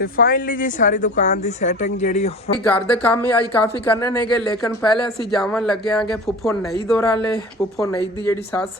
ਤੇ ਫਾਈਨਲੀ ਜੀ ਸਾਰੀ ਦੁਕਾਨ ਦੀ ਸੈਟਿੰਗ ਜਿਹੜੀ ਘਰ ਦੇ ਕੰਮ ਹੀ ਅੱਜ ਕਾਫੀ ਕਰਨੇ ਨੇਗੇ, ਲੇਕਿਨ ਪਹਿਲੇ ਅਸੀਂ ਜਾਵਣ ਲੱਗੇ ਆਂਗੇ ਫੁੱਫੋ ਨਈ ਦੋਰਾਂ ਲੈ। ਫੁੱਫੋ ਨਈ ਦੀ ਜਿਹੜੀ ਸੱਸ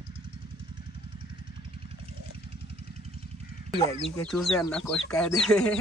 ਹੈਗੀ ਕਿ ਚੂਜ਼ਿਆਂ ਨਾ ਕੁਛ ਕਹਿ ਦੇਵੇ,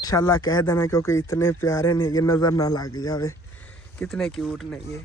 इंशाल्लाह कह देना, क्योंकि इतने प्यारे नेगे, नज़र ना लग जाए कितने क्यूट नेगे।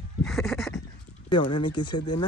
होने ने किसी दिन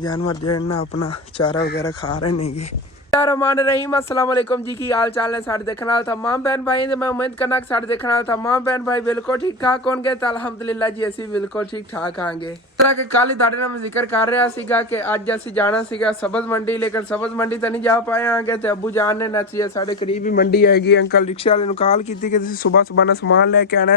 जानवर जो ना अपना चारा वगैरह खा रहे नेगे। रहमान रहीम, अस्सलाम वालेकुम जी, की हाल चाल है साढ़े देखने वाले तमाम बहन भाई। मैं उम्मीद करना कि साढ़े देखने वाले तमाम बहन भाई बिल्कुल ठीक ठाक होंगे। तो अलहमदुलिल्लाह जी असी बिल्कुल ठीक ठाक आएंगे। तरह के कल ही ਤੁਹਾਡੇ ਨਾਲ ਮੈਂ ਜ਼ਿਕਰ ਕਰ ਰਿਹਾ ਸੀਗਾ ਕਿ ਅੱਜ ਅਸੀਂ ਜਾਣਾ ਸੀਗਾ ਸਬਜ਼ ਮੰਡੀ, ਲੇਕਿਨ ਸਬਜ਼ ਮੰਡੀ ਤਾਂ ਨਹੀਂ ਜਾ ਪਾਏ ਆਂਗੇ। ਤੇ ਅੱਬੂ ਜਾਨ ਨੇ ਨੱਚੀ ਸਾਡੇ ਕਰੀਬ ਹੀ ਮੰਡੀ ਹੈਗੀ। ਅੰਕਲ ਰਿਕਸ਼ੇ ਵਾਲੇ ਨੂੰ ਕਾਲ ਕੀਤੀ ਕਿ ਤੁਸੀਂ ਸਵੇਰ ਨਾਲ ਸਮਾਨ ਲੈ ਕੇ ਆਣਾ,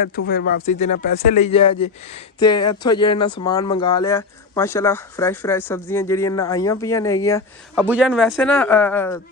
ਇੱਥੋਂ ਫਿਰ ਵਾਪਸੀ ਤੇ ਨਾ ਪੈਸੇ ਲਈ ਜਾਇਆ ਜੇ। ਤੇ ਇੱਥੋਂ ਜਿਹੜੇ ਨਾ ਸਮਾਨ ਮੰਗਾ ਲਿਆ ਮਾਸ਼ਾਅੱਲਾ। ਫਰੈਸ਼ ਸਬਜ਼ੀਆਂ ਜਿਹੜੀਆਂ ਨਾ ਆਈਆਂ ਪਈਆਂ ਨੇਗੀਆਂ। ਅੱਬੂ ਜਾਨ ਵੈਸੇ ਨਾ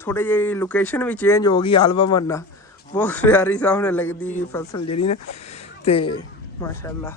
ਥੋੜੀ ਜਿਹੀ ਲੋਕੇਸ਼ਨ ਵੀ ਚੇਂਜ ਹੋ ਗਈ, ਹਾਲਵਾ ਮੰਨਾ ਬਹੁਤ ਪਿਆਰੀ ਸਾਹਮਣੇ ਲੱਗਦੀ ਜੀ ਫਸਲ ਜਿਹੜੀ ਨਾ। ਤੇ ਮਾਸ਼ਾਅੱਲਾ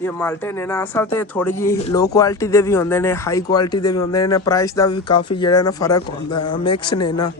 ਇਹ ਮਾਲਟੇ ਨੇ ਨਾ ਅਸਲ ਤੇ ਥੋੜੀ ਜਿਹੀ ਲੋ ਕੁਆਲਿਟੀ ਦੇ ਵੀ ਹੁੰਦੇ ਨੇ, ਹਾਈ ਕੁਆਲਿਟੀ ਦੇ ਵੀ ਹੁੰਦੇ ਨੇ। ਪ੍ਰਾਈਸ ਦਾ ਵੀ ਕਾਫੀ ਜਿਹੜਾ ਨਾ ਫਰਕ ਹੁੰਦਾ ਹੈ, ਮਿਕਸ ਨੇ ਨਾ।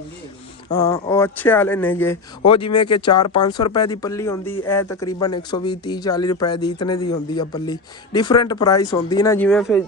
ਹਾਂ ਉਹ ਅੱਛੇ ਵਾਲੇ ਨੇਗੇ। ਉਹ ਜਿਵੇਂ ਕਿ 400-500 ਰੁਪਏ ਦੀ ਪੱਲੀ ਹੁੰਦੀ, ਇਹ ਤਕਰੀਬਨ 120-30-40 ਰੁਪਏ ਦੀ ਇਤਨੇ ਦੀ ਹੁੰਦੀ ਆ ਪੱਲੀ। ਡਿਫਰੈਂਟ ਪ੍ਰਾਈਸ ਹੁੰਦੀ ਨਾ, ਜਿਵੇਂ ਫਿਰ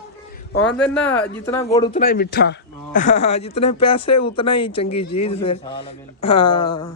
ਆਉਂਦੇ ਨਾ ਜਿਤਨਾ ਗੁੜ ਉਤਨਾ ਹੀ ਮਿੱਠਾ, जितने पैसे उतना ही चंगी चीज़ फिर। हाँ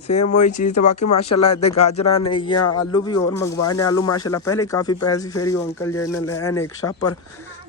सेम वही चीज़। तो बाकी माशाल्लाह इधर गाजरा ने या आलू भी और मंगवाए ने। आलू माशाल्लाह पहले काफ़ी पैसे फिर अंकल जी ने ले एक छापर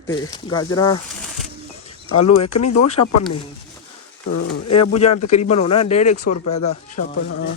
ते गाजरा आलू एक नहीं 2 छापर ने। ये अबू जान तकरीबन होना 150 रुपए का छापर। हाँ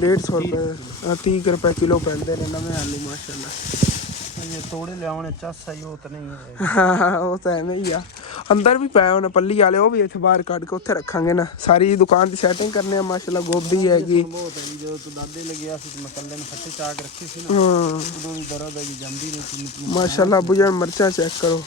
150 रुपए 30 रुपए किलो पैंदे ने नवे आलू माशाल्लाह। ਤੋੜੇ ਲਿਆਉਣੇ ਚਾਸਾ ਹੀ ਉਹ ਤਾਂ ਨਹੀਂ ਹੈ। ਹਾਂ ਉਹ ਤਾਂ ਐਵੇਂ ਹੀ ਆ। ਅੰਦਰ ਵੀ ਪਏ ਹੋਣੇ ਪੱਲੀ ਵਾਲੇ, ਉਹ ਵੀ ਇੱਥੇ ਬਾਹਰ ਕੱਢ ਕੇ ਉੱਥੇ ਰੱਖਾਂਗੇ ਨਾ। ਸਾਰੀ ਦੁਕਾਨ ਦੀ ਸੈਟਿੰਗ ਕਰਨੇ ਆ ਮਾਸ਼ਾਅੱਲਾ। ਗੋਭੀ ਹੈਗੀ ਬਹੁਤ ਹੈ ਜਦੋਂ ਤੂੰ ਦਾਦੇ ਲੱਗਿਆ ਸੀ ਤੇ ਮਸੱਲੇ ਨੂੰ ਫੱਟੇ ਚਾ ਕੇ ਰੱਖੀ ਸੀ ਨਾ, ਉਦੋਂ ਵੀ ਦਰਦ ਹੈ ਜਾਂਦੀ ਨਹੀਂ ਮਾਸ਼ਾਅੱਲਾ। ਅੱਬੂ ਜਾਨ ਮਿਰਚਾਂ ਚੈੱਕ ਕਰੋ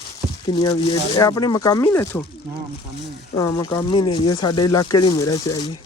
ਕਿੰਨੀਆਂ ਵੀ ਹੈ। ਇਹ ਆਪਣੀ ਮਕਾਮੀ ਨੇ ਇੱਥੋਂ। ਹਾਂ ਮਕਾਮੀ ਨੇ ਇਹ ਸਾਡੇ ਇਲਾਕੇ ਦੀ ਮਿਰਚ ਹੈ ਜੀ।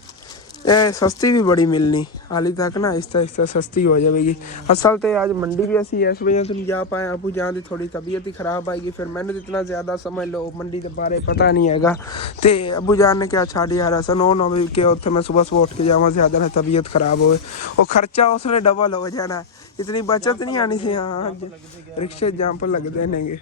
ਇਹ ਸਸਤੀ ਵੀ ਬੜੀ ਮਿਲਣੀ ਹਾਲੀ ਤੱਕ ਨਾ, ਆਹਿस्ता ਸਸਤੀ ਹੋ ਜਾਵੇਗੀ। ਅਸਲ ਤੇ ਅੱਜ ਮੰਡੀ ਵੀ ਅਸੀਂ ਇਸ ਵਜ੍ਹਾ ਤੋਂ ਨਹੀਂ ਜਾ ਪਾਏ। ਅੱਬੂ ਜਾਨ ਦੀ ਥੋੜੀ ਤਬੀਅਤ ਹੀ ਖਰਾਬ ਆਏਗੀ, ਫਿਰ ਮੈਨੂੰ ਇਤਨਾ ਜ਼ਿਆਦਾ ਸਮਝ ਲਓ ਮੰਡੀ ਦੇ ਬਾਰੇ ਪਤਾ ਨਹੀਂ ਹੈਗਾ। ਤੇ ਅੱਬੂ ਜਾਨ ਨੇ ਕਿਹਾ ਛੱਡ ਯਾਰ ਅਸਾਂ ਨੋ ਨਾ ਵੀ ਕਿ ਉੱਥੇ ਮੈਂ ਸਵੇਰ ਉੱਠ ਕੇ ਜਾਵਾਂ, ਜ਼ਿਆਦਾ ਨਾ ਤਬੀਅਤ ਖਰਾਬ ਹੋਵੇ। ਉਹ ਖਰਚਾ ਉਸ ਵੇਲੇ ਡਬਲ ਹੋ ਜਾਣਾ, ਇਤਨੀ ਬਚਤ ਨਹੀਂ ਆਣੀ ਸੀ। ਹਾਂ ਰਿਕਸ਼ੇ ਜੰਪ ਲੱਗਦੇ ਨੇਗੇ।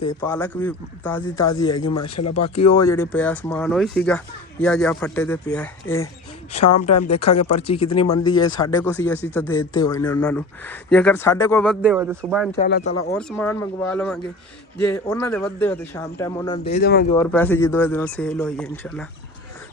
ਤੇ ਪਾਲਕ ਵੀ ਤਾਜ਼ੀ ਹੈਗੀ ਮਾਸ਼ਾਅੱਲਾ। ਬਾਕੀ ਉਹ ਜਿਹੜੇ ਪਿਆ ਸਮਾਨ ਉਹੀ ਸੀਗਾ ਜਾਂ ਫੱਟੇ ਤੇ ਪਿਆ। ਇਹ ਸ਼ਾਮ ਟਾਈਮ ਦੇਖਾਂਗੇ ਪਰਚੀ ਕਿਤਨੀ ਬਣਦੀ ਹੈ। ਸਾਡੇ ਕੋਲ ਸੀ ਅਸੀਂ ਤਾਂ ਦੇ ਦਿੱਤੇ ਹੋਏ ਨੇ ਉਹਨਾਂ ਨੂੰ। ਜੇਕਰ ਸਾਡੇ ਕੋਲ ਵੱਧਦੇ ਹੋਏ ਤਾਂ ਸੁਬਾਹ ਇਨਸ਼ਾਅੱਲਾ ਤਾਲਾ ਹੋਰ ਸਮਾਨ ਮੰਗਵਾ ਲਵਾਂਗੇ। ਜੇ ਉਹਨਾਂ ਦੇ ਵੱਧਦੇ ਹੋਏ ਤਾਂ ਸ਼ਾਮ ਟਾਈਮ ਉਹਨਾਂ ਨੂੰ ਦੇ ਦੇਵਾਂਗੇ ਹੋਰ ਪੈਸੇ ਜਦੋਂ ਇਹਦੇ ਸੇਲ ਹੋਈ ਇਨਸ਼ਾਅੱਲਾ।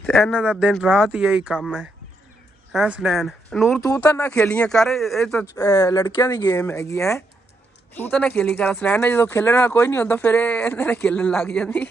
ਤੇ ਇਹਨਾਂ ਦਾ ਦਿਨ ਰਾਤ ਹੀ ਇਹੀ ਕੰਮ ਹੈ ਸਨੈਨ। ਨੂਰ ਤੂੰ ਤਾਂ ਨਾ ਖੇਲੀਆਂ ਕਰ, ਇਹ ਤਾਂ ਲੜਕਿਆਂ ਦੀ ਗੇਮ ਹੈਗੀ ਹੈ। ਤੂੰ ਤਾਂ ਨਾ ਖੇਲੀ ਕਰ ਸਨੈਨ ਨੇ, ਜਦੋਂ ਖੇਲਣ ਵਾਲਾ ਕੋਈ ਨਹੀਂ ਹੁੰਦਾ ਫਿਰ ਇਹਨਾਂ ਨੇ ਖੇਲਣ ਲੱਗ ਜਾਂਦੀ।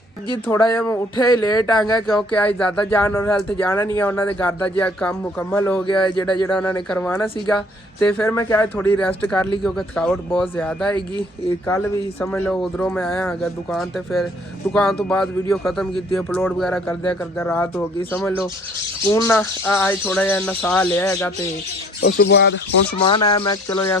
ਜੀ ਥੋੜਾ ਜਿਹਾ ਮੈਂ ਉੱਠਿਆ ਹੀ ਲੇਟ ਆ ਗਿਆ, ਕਿਉਂਕਿ ਅੱਜ ਦਾਦਾ ਜਾਨ ਔਰ ਹਾਲ ਤੇ ਜਾਣਾ ਨਹੀਂ ਆ। ਉਹਨਾਂ ਦੇ ਘਰ ਦਾ ਜਿਹਾ ਕੰਮ ਮੁਕੰਮਲ ਹੋ ਗਿਆ ਜਿਹੜਾ ਉਹਨਾਂ ਨੇ ਕਰਵਾਉਣਾ ਸੀਗਾ। ਤੇ ਫਿਰ ਮੈਂ ਕਿਹਾ ਥੋੜੀ ਰੈਸਟ ਕਰ ਲਈ, ਕਿਉਂਕਿ ਥਕਾਵਟ ਬਹੁਤ ਜ਼ਿਆਦਾ ਹੈਗੀ। ਕੱਲ ਵੀ ਸਮਝ ਲਓ ਉਧਰੋਂ ਮੈਂ ਆਇਆ ਹੈਗਾ ਦੁਕਾਨ ਤੇ, ਫਿਰ ਦੁਕਾਨ ਤੋਂ ਬਾਅਦ ਵੀਡੀਓ ਖਤਮ ਕੀਤੀ, ਅਪਲੋਡ ਵਗੈਰਾ ਕਰਦਿਆਂ ਰਾਤ ਹੋ ਗਈ। ਸਮਝ ਲਓ ਸਕੂਨ ਨਾਲ ਅੱਜ ਥੋੜਾ ਜਿਹਾ ਇੰਨਾ ਸਾਹ ਲਿਆ ਹੈਗਾ। ਤੇ ਉਸ ਤੋਂ ਬਾਅਦ ਹੁਣ ਸਮਾਨ ਆਇਆ, ਮੈਂ ਚਲੋ ਯਾਰ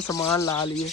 ਸਮਾਨ ਲਾ ਲਈਏ।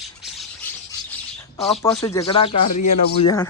ਆਪਸ ਵਿੱਚ ਝਗੜਾ ਕਰ ਰਹੀ ਹੈ ਨਾ ਅੱਬੂ ਜਾਨ।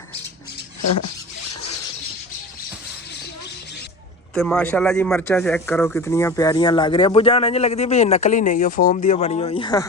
ਤੇ ਮਾਸ਼ਾਅੱਲਾ ਜੀ ਮਿਰਚਾਂ ਚੈੱਕ ਕਰੋ ਕਿਤਨੀਆਂ ਪਿਆਰੀਆਂ ਲੱਗ ਰਹੀਆਂ। ਅੱਬੂ ਜਾਨ ਇੰਝ ਲੱਗਦੀ ਵੀ ਨਕਲੀ ਨਹੀਂ, ਫੋਮ ਦੀਆਂ ਬਣੀ ਹੋਈਆਂ।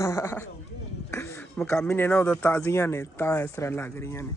ਮਕਾਮੀ ਨੇ ਨਾ ਉਦੋਂ ਤਾਜ਼ੀਆਂ ਨੇ ਤਾਂ ਇਸ ਤਰ੍ਹਾਂ ਲੱਗ ਰਹੀਆਂ ਨੇ।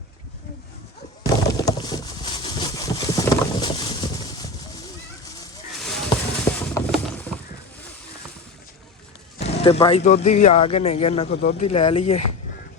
ਤੇ ਬਾਈ ਦੋਧੀ ਵੀ ਆ ਗਏ ਨੇਗੇ, ਇਹਨਾਂ ਕੋਲ ਦੁੱਧ ਹੀ ਲੈ ਲਈਏ।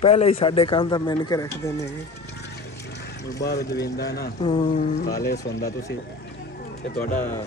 ਪਹਿਲੇ ਹੀ ਸਾਡੇ ਕੰਮ ਤਾਂ ਮਿਣ ਕੇ ਰੱਖਦੇ ਨੇਗੇ। ਬਾਹਰ ਦਵਿੰਦਾ ਨਾ ਕਾਲੇ ਸੌਂਦਾ ਤੁਸੀਂ ਤੇ ਤੁਹਾਡਾ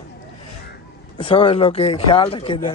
ਸਮਝ ਲਓ ਕਿ ਖਿਆਲ ਰੱਖੀਦਾ।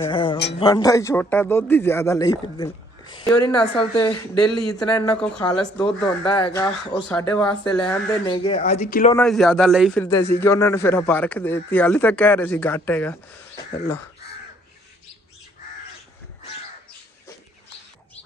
ਭਾਂਡਾ ਹੀ ਛੋਟਾ, ਦੁੱਧ ਹੀ ਜ਼ਿਆਦਾ ਲਈ ਫਿਰਦੇ ਨੇ। ਉਹਦੀ ਨਸਲ ਤੇ ਡੇਲੀ ਜਿਤਨਾ ਇਹਨਾਂ ਕੋਲ ਖਾਲਸ ਦੁੱਧ ਹੁੰਦਾ ਹੈਗਾ ਉਹ ਸਾਡੇ ਵਾਸਤੇ ਲੈ ਆਉਂਦੇ ਨੇਗੇ। ਅੱਜ ਕਿਲੋ ਨਾਲ ਜ਼ਿਆਦਾ ਲਈ ਫਿਰਦੇ ਸੀਗੇ, ਉਹਨਾਂ ਨੇ ਫਿਰ ਪਾਰਕ ਦੇ ਦਿੱਤੀ। ਹਾਲੇ ਤੱਕ ਕਹਿ ਰਹੇ ਸੀ ਘੱਟ ਹੈਗਾ। ਚਲੋ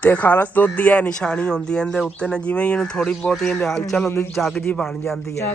ਤੇ ਖਾਲਸ ਦੁੱਧ ਦੀ ਇਹ ਨਿਸ਼ਾਨੀ ਹੁੰਦੀ ਹੈ ਇਹਦੇ ਉੱਤੇ ਨਾ, ਜਿਵੇਂ ਇਹਨੂੰ ਥੋੜੀ ਬਹੁਤ ਇਹਦੇ ਹਲਚਲ ਹੁੰਦੀ ਜੱਗ ਜੀ ਬਣ ਜਾਂਦੀ ਹੈ।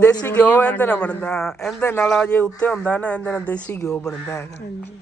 ਦੇਸੀ ਘਿਓ ਇਹਦੇ ਨਾਲ ਬਣਦਾ, ਇਹਦੇ ਨਾਲ ਜੇ ਉੱਤੇ ਹੁੰਦਾ ਨਾ ਇਹਦੇ ਨਾਲ ਦੇਸੀ ਘਿਓ ਬਣਦਾ ਹੈਗਾ। ਹਾਂਜੀ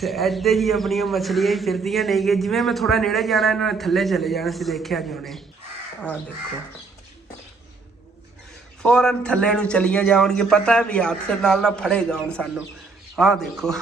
ਤੇ ਇੱਦਾਂ ਹੀ ਆਪਣੀਆਂ ਮਛਲੀਆਂ ਹੀ ਫਿਰਦੀਆਂ ਨੇਗੀਆਂ। ਜਿਵੇਂ ਮੈਂ ਥੋੜਾ ਨੇੜੇ ਜਾਣਾ ਇਹਨਾਂ ਨੇ ਥੱਲੇ ਚਲੇ ਜਾਣਾ ਸੀ, ਦੇਖਿਆ ਜੀ ਉਹਨੇ। ਆਹ ਦੇਖੋ ਫੌਰਨ ਥੱਲੇ ਨੂੰ ਚਲੀਆਂ ਜਾਣਗੇ, ਪਤਾ ਹੈ ਵੀ ਹੱਥ ਨਾਲ ਨਾ ਫੜੇ ਜਾਣ ਸਾਨੂੰ। ਆਹ ਦੇਖੋ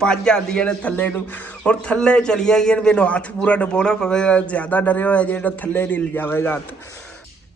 ਭੱਜ ਜਾਂਦੀਆਂ ਨੇ ਥੱਲੇ ਨੂੰ, ਹੁਣ ਥੱਲੇ ਚਲੀਆਂ ਗਈਆਂ ਨੇ, ਮੈਨੂੰ ਹੱਥ ਪੂਰਾ ਡਬੋਣਾ ਪਵੇਗਾ, ਜ਼ਿਆਦਾ ਡਰੇ ਹੋਇਆ ਜਿਹੜਾ ਥੱਲੇ ਨਹੀਂ ਲਿਜਾਵੇਗਾ ਹੱਥ।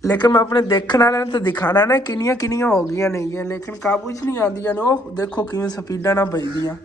ਲੇਕਿਨ ਮੈਂ ਆਪਣੇ ਦੇਖਣ ਵਾਲਿਆਂ ਨੂੰ ਤਾਂ ਦਿਖਾਣਾ ਨਾ ਕਿੰਨੀਆਂ ਕਿੰਨੀਆਂ ਹੋ ਗਈਆਂ ਨੇਗੀਆਂ, ਲੇਕਿਨ ਕਾਬੂ 'ਚ ਨਹੀਂ ਆਉਂਦੀਆਂ ਨੇ। ਉਹ ਦੇਖੋ ਕਿਵੇਂ ਸਪੀਡਾਂ ਨਾਲ ਵੱਜਦੀਆਂ।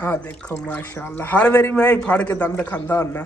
ਆਹ ਦੇਖੋ ਮਾਸ਼ਾਅੱਲਾ, ਹਰ ਵਾਰੀ ਮੈਂ ਹੀ ਫੜ ਕੇ ਦੰਦ ਖਾਂਦਾ ਹੁੰਦਾ।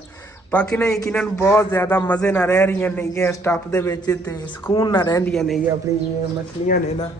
ਬਾਕੀ ਨਾ ਯਕੀਨਨ ਬਹੁਤ ਜ਼ਿਆਦਾ ਮਜ਼ੇ ਨਾਲ ਰਹਿ ਰਹੀਆਂ ਨੇਗੀਆਂ ਇਸ ਟੱਪ ਦੇ ਵਿੱਚ, ਤੇ ਸਕੂਨ ਨਾਲ ਰਹਿੰਦੀਆਂ ਨੇਗੀਆਂ ਆਪਣੀ ਮਛਲੀਆਂ ਨੇ ਨਾ।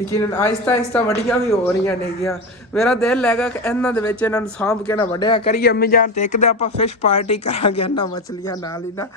ਯਕੀਨਨ ਆਹਿਸਤਾ ਆਹਿਸਤਾ ਵੱਡੀਆਂ ਵੀ ਹੋ ਰਹੀਆਂ ਨੇਗੀਆਂ। ਮੇਰਾ ਦਿਲ ਹੈਗਾ ਕਿ ਇਹਨਾਂ ਦੇ ਵਿੱਚ ਇਹਨਾਂ ਨੂੰ ਸਾਂਭ ਕੇ ਨਾ ਵੱਢਿਆ ਕਰੀਏ ਅੰਮੀ ਜਾਨ, ਤੇ ਇੱਕ ਦਿਨ ਆਪਾਂ ਫਿਸ਼ ਪਾਰਟੀ ਕਰਾਂਗੇ ਇਹਨਾਂ ਮਛਲੀਆਂ ਨਾਲ ਹੀ ਨਾ।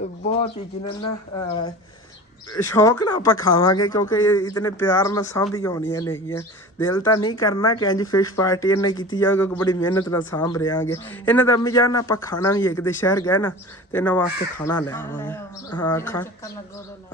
ਬਹੁਤ ਯਕੀਨਨ ਨਾ ਸ਼ੌਕ ਨਾਲ ਆਪਾਂ ਖਾਵਾਂਗੇ, ਕਿਉਂਕਿ ਇਤਨੇ ਪਿਆਰ ਨਾਲ ਸਾਂਭੀ ਹੋਣੀਆਂ ਨੇਗੀਆਂ। ਦਿਲ ਤਾਂ ਨਹੀਂ ਕਰਨਾ ਕਿ ਇੰਝ ਫਿਸ਼ ਪਾਰਟੀ ਇਹਨੇ ਕੀਤੀ ਜਾਵੇ, ਕਿਉਂਕਿ ਬੜੀ ਮਿਹਨਤ ਨਾਲ ਸਾਂਭ ਰਿਹਾਂਗੇ ਇਹਨਾਂ ਦਾ। ਅੰਮੀ ਜਾਨ ਆਪਾਂ ਖਾਣਾ ਵੀ ਇੱਕ ਦੇ ਸ਼ਹਿਰ ਗਏ ਨਾ, ਤੇ ਇਹਨਾਂ ਵਾਸਤੇ ਖਾਣਾ ਲੈ ਆਵਾਂਗੇ।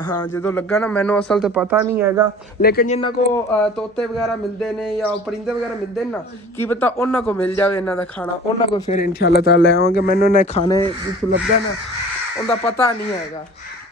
ਹਾਂ ਜਦੋਂ ਲੱਗਾ ਨਾ, ਮੈਨੂੰ ਅਸਲ ਤੇ ਪਤਾ ਨਹੀਂ ਹੈਗਾ, ਲੇਕਿਨ ਜਿਨ੍ਹਾਂ ਕੋ ਤੋਤੇ ਵਗੈਰਾ ਮਿਲਦੇ ਨੇ ਜਾਂ ਪਰਿੰਦੇ ਵਗੈਰਾ ਮਿਲਦੇ ਨੇ ਨਾ, ਕੀ ਪਤਾ ਉਹਨਾਂ ਕੋ ਮਿਲ ਜਾਵੇ ਇਹਨਾਂ ਦਾ ਖਾਣਾ, ਉਹਨਾਂ ਕੋ ਫਿਰ ਇਨਸ਼ਾਅੱਲਾ ਤਾਲਾ ਲੈ ਆਵਾਂਗੇ। ਮੈਨੂੰ ਇਹਨਾਂ ਖਾਣੇ ਵਿੱਚ ਲੱਗਾ ਨਾ, ਉਹਦਾ ਪਤਾ ਨਹੀਂ ਹੈਗਾ।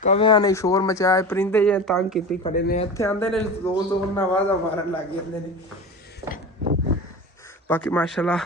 ਕਵਿਆਂ ਨੇ ਸ਼ੋਰ ਮਚਾਇਆ, ਪਰਿੰਦੇ ਜੇ ਤੰਗ ਕੀਤੀ ਖੜੇ ਨੇ, ਇੱਥੇ ਆਉਂਦੇ ਨੇ ਜ਼ੋਰ ਜ਼ੋਰ ਨਾਲ ਆਵਾਜ਼ਾਂ ਮਾਰਨ ਲੱਗ ਜਾਂਦੇ ਨੇ। ਬਾਕੀ ਮਾਸ਼ਾਅੱਲਾ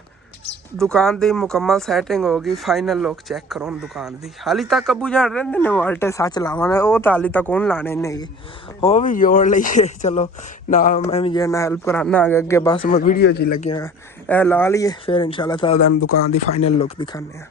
ਦੁਕਾਨ ਦੀ ਮੁਕੰਮਲ ਸੈਟਿੰਗ ਹੋ ਗਈ। ਫਾਈਨਲ ਲੁੱਕ ਚੈੱਕ ਕਰੋ ਦੁਕਾਨ ਦੀ। ਹਾਲੀ ਤੱਕ ਅੱਬੂ ਜਾਣ ਰਹਿੰਦੇ ਨੇ ਵਾਲਟੇ ਸੱਚ ਲਾਵਾਂਗੇ, ਉਹ ਤਾਂ ਹਾਲੀ ਤੱਕ ਉਹਨ ਲਾਣੇ ਨੇ, ਉਹ ਵੀ ਜੋੜ ਲਈਏ। ਚਲੋ ਨਾ ਮੈਂ ਵੀ ਜੇ ਨਾ ਹੈਲਪ ਕਰਾਨਾ ਅੱਗੇ, ਬਸ ਮੈਂ ਵੀਡੀਓ 'ਚ ਹੀ ਲੱਗਿਆ। ਇਹ ਲਾ ਲਈਏ, ਫਿਰ ਇਨਸ਼ਾਅੱਲਾ ਤਾਲਾ ਦੁਕਾਨ ਦੀ ਫਾਈਨਲ ਲੁੱਕ ਦਿਖਾਉਂਦੇ ਹਾਂ।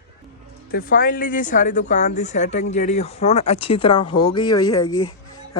ਤੇ ਫਾਈਨਲੀ ਜੀ ਸਾਰੀ ਦੁਕਾਨ ਦੀ ਸੈਟਿੰਗ ਜਿਹੜੀ ਹੁਣ ਅੱਛੀ ਤਰ੍ਹਾਂ ਹੋ ਗਈ ਹੋਈ ਹੈਗੀ।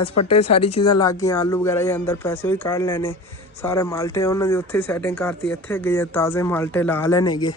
ਇਸ ਪੱਟੇ ਸਾਰੀ ਚੀਜ਼ਾਂ ਲੱਗ ਗਈਆਂ, ਆਲੂ ਵਗੈਰਾ ਦੇ ਅੰਦਰ ਪੈਸੇ ਵੀ ਕੱਢ ਲੈਣੇ, ਸਾਰੇ ਮਾਲਟੇ ਉਹਨਾਂ ਦੀ ਉੱਥੇ ਸੈਟਿੰਗ ਕਰਤੀ। ਇੱਥੇ ਗਏ ਤਾਜ਼ੇ ਮਾਲਟੇ ਲਾ ਲੈਣੇਗੇ,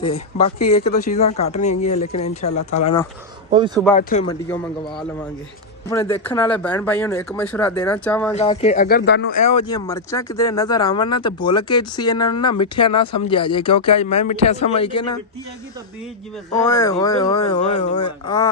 ਤੇ ਬਾਕੀ ਇੱਕ ਦੋ ਚੀਜ਼ਾਂ ਘੱਟ ਨਹੀਂ ਹੈਗੀਆਂ, ਲੇਕਿਨ ਇਨਸ਼ਾਅੱਲਾ ਤਾਲਾ ਨਾ ਉਹ ਵੀ ਸੁਬਾਹ ਇੱਥੇ ਮੰਡੀਓਂ ਮੰਗਵਾ ਲਵਾਂਗੇ। ਆਪਣੇ ਦੇਖਣ ਵਾਲੇ ਭੈਣ ਭਾਈਆਂ ਨੂੰ ਇੱਕ ਮਸ਼ਵਰਾ ਦੇਣਾ ਚਾਹਾਂਗਾ ਕਿ ਅਗਰ ਤੁਹਾਨੂੰ ਇਹੋ ਜਿਹੀਆਂ ਮਿਰਚਾਂ ਕਿਧਰੇ ਨਜ਼ਰ ਆਵਣ ਨਾ, ਤੇ ਭੁੱਲ ਕੇ ਤੁਸੀਂ ਇਹਨਾਂ ਨੂੰ ਨਾ ਮਿੱਠਿਆ ਨਾ ਸਮਝਿਆ ਜੇ, ਕਿਉਂਕਿ ਅੱਜ ਮੈਂ ਮਿੱਠਿਆ ਸਮਝ ਕੇ ਨਾ ਓਏ ਹੋਏ ਹੋਏ ਹੋਏ ਹੋਏ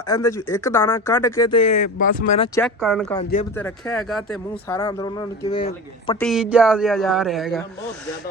ਇਹਦੇ 'ਚ ਇੱਕ ਦਾਣਾ ਕੱਢ ਕੇ ਤੇ ਬਸ ਮੈਂ ਨਾ ਚੈੱਕ ਕਰਨ ਕਾਂ ਜੇਬ ਤੇ ਰੱਖਿਆ ਹੈਗਾ, ਤੇ ਮੂੰਹ ਸਾਰਾ ਅੰਦਰ ਉਹਨਾਂ ਨੂੰ ਕਿਵੇਂ ਪਟੀਜਾ ਜਿਹਾ ਜਾ ਰਿਹਾ ਹੈਗਾ,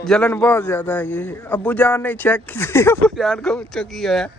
ਜਲਨ ਬਹੁਤ ਜ਼ਿਆਦਾ ਹੈਗੀ। ਅੱਬੂ ਜਾਨ ਨੇ ਚੈੱਕ ਕੀਤੀ, ਅੱਬੂ ਜਾਨ ਕੋ ਪੁੱਛੋ ਕੀ ਹੋਇਆ।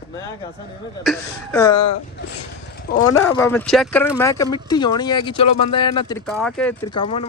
ਉਹ ਨਾ ਮੈਂ ਚੈੱਕ ਕਰਨ, ਮੈਂ ਕਿ ਮਿੱਟੀ ਹੋਣੀ ਹੈਗੀ, ਚਲੋ ਬੰਦਾ ਇਹ ਨਾ ਤਿਰਕਾ ਕੇ ਤਿਰਕਾਵਣ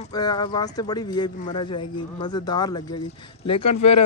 ਵਾਸਤੇ ਬੜੀ VIP ਮਿਰਚ ਹੈਗੀ, ਮਜ਼ੇਦਾਰ ਲੱਗੇਗੀ। ਲੇਕਿਨ ਫਿਰ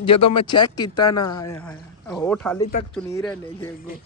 ਜਦੋਂ ਮੈਂ ਚੈੱਕ ਕੀਤਾ ਨਾ, ਆਇਆ ਉਹ ਠਾਲੀ ਤੱਕ ਚੁਣੀ ਰਹੇ ਨੇ ਜੇ ਅੱਗੋਂ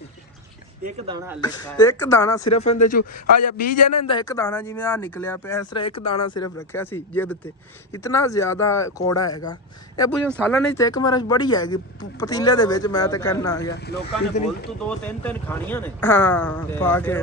ਇੱਕ ਦਾਣਾ ਸਿਰਫ ਇਹਦੇ 'ਚ ਆ ਜਾ ਬੀਜ ਹੈ ਨਾ, ਇਹਦਾ ਇੱਕ ਦਾਣਾ ਜਿਵੇਂ ਆ ਨਿਕਲਿਆ ਪਿਆ, ਇਸ ਤਰ੍ਹਾਂ ਇੱਕ ਦਾਣਾ ਸਿਰਫ ਰੱਖਿਆ ਸੀ ਜੇਬ ਤੇ। ਇਤਨਾ ਜ਼ਿਆਦਾ ਕੌੜਾ ਹੈਗਾ ਇਹ। ਬੁਝਣ ਸਾਲਾਂ ਨਹੀਂ ਤੇ ਇੱਕ ਮਿਰਚ ਬੜੀ ਹੈਗੀ ਪਤੀਲੇ ਦੇ ਵਿੱਚ, ਮੈਂ ਤਾਂ ਕਹਿਣਾ ਆ ਗਿਆ ਲੋਕਾਂ ਨੇ ਫੁੱਲ ਤੋਂ 2-3 ਖਾਣੀਆਂ ਨੇ, ਹਾਂ ਪਾ ਕੇ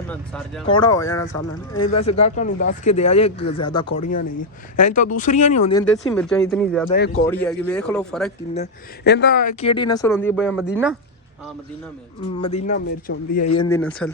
ਕੌੜਾ ਹੋ ਜਾਣਾ ਸਾਲਾਂ ਨੇ। ਇਹ ਵੈਸੇ ਗਾਹਕਾਂ ਨੂੰ ਦੱਸ ਕੇ ਦਿਆ ਜੇ ਜ਼ਿਆਦਾ ਕੌੜੀਆਂ ਨਹੀਂ ਐਂ ਤਾਂ ਦੂਸਰੀਆਂ ਨਹੀਂ ਹੁੰਦੀਆਂ ਦੇਸੀ ਮਿਰਚਾਂ ਇਤਨੀ ਜ਼ਿਆਦਾ, ਇਹ ਕੌੜੀ ਹੈਗੀ। ਵੇਖ ਲਓ ਫਰਕ ਕਿੰਨਾ। ਇਹਦਾ ਕਿਹੜੀ ਨਸਲ ਹੁੰਦੀ ਹੈ ਮਦੀਨਾ? ਹਾਂ ਮਦੀਨਾ ਮਿਰਚ ਹੁੰਦੀ ਹੈ ਇਹਦੀ ਨਸਲ।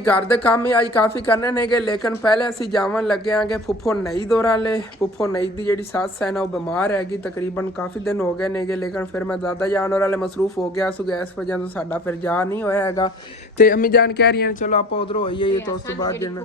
घर के काम ही अज काफ़ी करने नेगे, लेकिन पहले असी जावन लगे हाँ कि फुफो नई दौरा ले। फुफो नई की जी सस है ना, वो बीमार हैगी, तकरीबन काफ़ी दिन हो गए नेगे, लेकिन फिर मैं दादा जान और मसरूफ हो गया सूगा, इस वजह तो साडा फिर जा नहीं होया हैगा। ते अम्मी जान कह रही हैं चलो आप उधर होइए, तो उस तो बाद दिन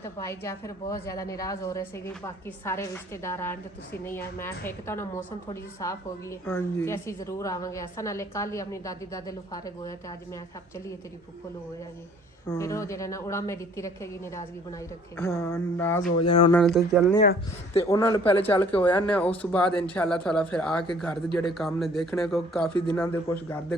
तो भाई जा फिर बहुत ज्यादा निराश हो रहे थे, बाकी सारे रिश्तेदार आन ते तुसी नहीं आए। मैं एक तो ना मौसम थोड़ी जी साफ हो गई है ते असी जरूर आवांगे। ऐसा नाले कल ही अपनी दादी दादे लो फारिग होया ते आज मैं सब चलिए तेरी फुफो लो हो जाए, फिर वो जेड़ा ना उड़ा में ਦਿੱਤੀ ਰੱਖੇਗੀ, ਨਾਰਾਜ਼ਗੀ ਬਣਾਈ ਰੱਖੇਗੀ। ਹਾਂ ਨਾਰਾਜ਼ ਹੋ ਜਾਣਾ ਉਹਨਾਂ ਨੇ, ਤੇ ਚੱਲਨੇ ਆ ਤੇ ਉਹਨਾਂ ਨੂੰ ਪਹਿਲੇ ਚੱਲ ਕੇ ਹੋ ਜਾਂਦੇ ਆ, ਉਸ ਤੋਂ ਬਾਅਦ ਇਨਸ਼ਾਅੱਲਾ ਤਾਲਾ ਫਿਰ ਆ ਕੇ ਘਰ ਦੇ ਜਿਹੜੇ ਕੰਮ ਨੇ ਦੇਖਣੇ, ਕੋ ਕਾਫੀ ਦਿਨਾਂ ਦੇ ਕੁਝ ਘਰ ਦੇ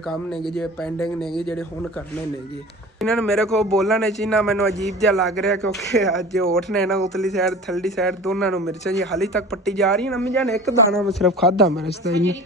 ਕੰਮ ਨੇਗੇ ਜਿਹੜੇ ਪੈਂਡਿੰਗ ਨੇਗੇ, ਜਿਹੜੇ ਹੁਣ ਕਰਨੇ ਨੇਗੇ। ਇਹਨਾਂ ਨੇ ਮੇਰੇ ਕੋਲ ਬੋਲਣ ਚ ਨਾ ਮੈਨੂੰ ਅਜੀਬ ਜਿਹਾ ਲੱਗ ਰਿਹਾ, ਕਿਉਂਕਿ ਅੱਜ ਹੋਠ ਨੇ ਨਾ ਉਤਲੀ ਸਾਈਡ ਥੱਲੜੀ ਸਾਈਡ ਦੋਨਾਂ ਨੂੰ ਮਿਰਚਾਂ ਜੀ ਹਾਲੀ ਤੱਕ ਪੱਟੀ ਜਾ ਰਹੀ ਹੈ। ਅੰਮੀ ਜਾਨ ਇੱਕ ਦਾਣਾ ਮੈਂ ਸਿਰਫ ਖਾਦਾ ਮਿਰਚ ਦਾ ਹੀ।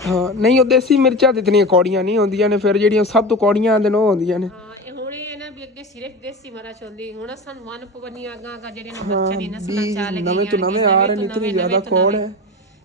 ਹਾਂ ਨਹੀਂ ਉਹ ਦੇਸੀ ਮਿਰਚਾਂ ਤੇ ਇਤਨੀਆਂ ਕੌੜੀਆਂ ਨਹੀਂ ਹੁੰਦੀਆਂ ਨੇ, ਫਿਰ ਜਿਹੜੀਆਂ ਸਭ ਤੋਂ ਕੌੜੀਆਂ ਆਉਂਦੇ ਨੇ ਉਹ ਹੁੰਦੀਆਂ ਨੇ। ਸਿਰਫ ਦੇਸੀ ਮਿਰਚ ਹੁੰਦੀ, ਹੁਣ ਸਾਨੂੰ ਮਨ ਪਵਨੀਆਂ ਆਗਾ ਜਿਹੜੇ ਨਾ ਮਿਰਚਾਂ ਦੀ ਨਸਲਾਂ ਚਾਲ ਗਈਆਂ ਨਵੇਂ ਤੋਂ ਨਵੇਂ ਆ ਰਹੇ ਨੇ, ਇਤਨੀ ਜ਼ਿਆਦਾ ਕੌੜ ਹੈ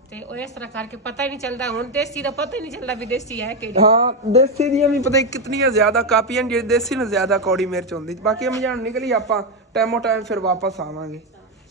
ਤੇ ਉਹ ਇਸ ਤਰ੍ਹਾਂ ਕਰਕੇ ਪਤਾ ਹੀ ਨਹੀਂ ਚੱਲਦਾ। ਹੁਣ ਦੇਸੀ ਦਾ ਪਤਾ ਹੀ ਨਹੀਂ ਚੱਲਦਾ ਵੀ ਦੇਸੀ ਹੈ ਕਿਹੜੀ। ਹਾਂ ਦੇਸੀ ਦੀਆਂ ਵੀ ਪਤਾ ਕਿਤਨੀਆਂ ਜ਼ਿਆਦਾ ਕਾਪੀਆਂ, ਜਿਹੜੀ ਦੇਸੀ ਨੂੰ ਜ਼ਿਆਦਾ ਕੌੜੀ ਮਿਰਚ ਹੁੰਦੀ। ਬਾਕੀ ਅਮੀ ਜਾਨ ਨਿਕਲੀ, ਆਪਾਂ ਟਾਈਮੋ ਟਾਈਮ ਫਿਰ ਵਾਪਸ ਆਵਾਂਗੇ।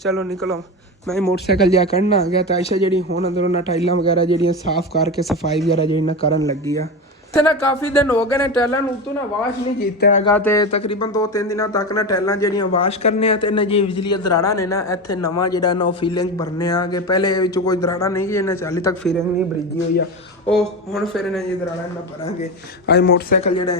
ਚਲੋ ਨਿਕਲੋ, ਮੈਂ ਮੋਟਰਸਾਈਕਲ ਜਾ ਕੱਢਣਾ ਆ ਗਿਆ, ਤਾਂ ਆਇਸ਼ਾ ਜਿਹੜੀ ਹੁਣ ਅੰਦਰੋਂ ਨਾ ਟਾਈਲਾਂ ਵਗੈਰਾ ਜਿਹੜੀਆਂ ਸਾਫ਼ ਕਰਕੇ ਸਫਾਈ ਵਗੈਰਾ ਜਿਹੜੀ ਨਾ ਕਰਨ ਲੱਗੀ ਆ। ਇੱਥੇ ਨਾ ਕਾਫੀ ਦਿਨ ਹੋ ਗਏ ਨੇ ਟੈਲਾਂ ਨੂੰ ਉਤੋਂ ਨਾ ਵਾਸ਼ ਨਹੀਂ ਕੀਤਾ ਹੈਗਾ ਤੇ ਤਕਰੀਬਨ 2-3 ਦਿਨਾਂ ਤੱਕ ਨਾ ਟੈਲਾਂ ਜਿਹੜੀਆਂ ਵਾਸ਼ ਕਰਨੇ ਆ ਤੇ ਇਹਨਾਂ ਜੀ ਬਿਜਲੀ ਦਰਾੜਾ ਨੇ ਨਾ ਇੱਥੇ ਨਵਾਂ ਜਿਹੜਾ ਨਾ ਉਹ ਫੀਲਿੰਗ ਭਰਨੇ ਆਗੇ। ਪਹਿਲੇ ਇਹ ਵਿੱਚ ਕੋਈ ਦਰਾੜਾ ਨਹੀਂ ਜੀ, ਇਹਨਾਂ ਚਾਲੀ ਤੱਕ ਫੀਲਿੰਗ ਨਹੀਂ ਭਰੀ ਹੋਈ ਆ ਉਹ ਹੁਣ ਫਿਰ ਇਹਨਾਂ ਜੀ ਦਰਾੜਾ ਇਹਨਾਂ ਭਰਾਂਗੇ। ਅੱਜ ਮੋਟਰਸਾਈਕਲ ਜਿਹੜਾ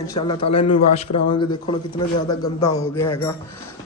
ਇਨਸ਼ਾਅੱਲਾ ਤਾਲਾ ਇਹਨੂੰ ਵਾਸ਼ ਕਰਾਵਾਂਗੇ। ਦੇਖੋ ਨਾ ਕਿੰਨਾ ਜ਼ਿਆਦਾ ਗੰਦਾ ਹੋ ਗਿਆ ਹੈਗਾ।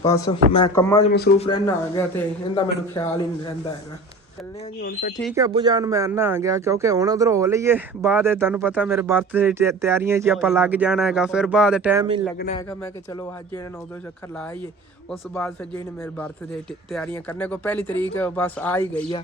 ਬਸ ਮੈਂ ਕੰਮਾਂ 'ਚ ਮਸਰੂਫ ਰਹਿਣਾ ਆ ਗਿਆ ਤੇ ਇਹਦਾ ਮੈਨੂੰ ਖਿਆਲ ਹੀ ਨਹੀਂ ਰਹਿੰਦਾ ਹੈਗਾ। ਚੱਲਨੇ ਆ ਜੀ ਹੁਣ ਫਿਰ ਠੀਕ ਹੈ ਅੱਬੂ ਜਾਨ ਮੈਂ ਆਨਾ ਆ ਗਿਆ ਕਿਉਂਕਿ ਹੁਣ ਉਧਰੋਂ ਹੋ ਲਈਏ ਬਾਅਦ ਤੁਹਾਨੂੰ ਪਤਾ ਮੇਰੇ ਬਰਥਡੇ ਦੀ ਤਿਆਰੀਆਂ 'ਚ ਆਪਾਂ ਲੱਗ ਜਾਣਾ ਹੈਗਾ। ਫਿਰ ਬਾਅਦ ਟਾਈਮ ਹੀ ਲੱਗਣਾ ਹੈਗਾ। ਮੈਂ ਕਿ ਚਲੋ ਅੱਜ ਇਹਨਾਂ ਨੂੰ ਉਦੋਂ ਚੱਕਰ ਲਾ ਆਈਏ। ਉਸ ਤੋਂ ਬਾਅਦ ਫਿਰ ਜਿਹਨੇ ਮੇਰੇ ਬਰਥਡੇ ਤਿਆਰੀਆਂ ਕਰਨੇ ਕੋ ਪਹਿਲੀ ਤਰੀਕ ਬਸ ਆ ਹੀ ਗਈ ਆ।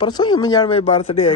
परसों ही अम्मी जान मेरी बर्थडे है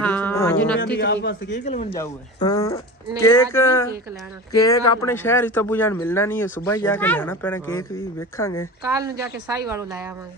केक अपने शहर च अब्बू जान मिलना नहीं है, सुबह ही जाके लेना पैना केक भी वेखांगे ਕੱਲ ਨੂੰ ਜਾ ਕੇ ਸਾਈ ਵਾਲੋਂ ਲੈ ਆਵਾਂਗੇ।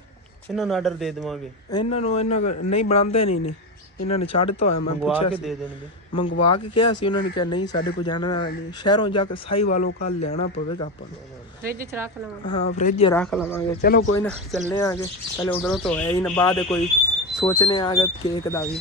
ਇਹਨਾਂ ਨੂੰ ਆਰਡਰ ਦੇ ਦੇਵਾਂਗੇ। ਇਹਨਾਂ ਨੂੰ ਨਹੀਂ ਬਣਾਉਂਦੇ ਨਹੀਂ ਨੇ ਇਹਨਾਂ ਨੇ ਛੱਡ ਦਿੱਤਾ ਹੋਇਆ। ਮੈਂ ਮੰਗਵਾ ਕੇ ਦੇ ਦੇਣਗੇ। ਮੰਗਵਾ ਕੇ ਕਿਹਾ ਸੀ ਉਹਨਾਂ ਨੇ ਕਿਹਾ ਨਹੀਂ ਸਾਡੇ ਕੋਲ ਜਾਣਾ ਨਹੀਂ, ਸ਼ਹਿਰੋਂ ਜਾ ਕੇ ਸਾਈ ਵਾਲੋਂ ਕੱਲ ਲੈਣਾ ਪਵੇਗਾ ਆਪਾਂ ਨੂੰ। ਫ੍ਰਿਜ 'ਚ ਰੱਖ ਲਵਾਂਗੇ। ਹਾਂ ਫ੍ਰਿਜ ਰੱਖ ਲਵਾਂਗੇ। ਚਲੋ ਕੋਈ ਨਾ ਚੱਲਨੇ ਆਗੇ ਪਹਿਲੇ ਉਧਰੋਂ ਤੋਂ ਹੈ ਹੀ ਨਾ ਬਾਅਦ ਕੋਈ सोचने आ गए केक का भी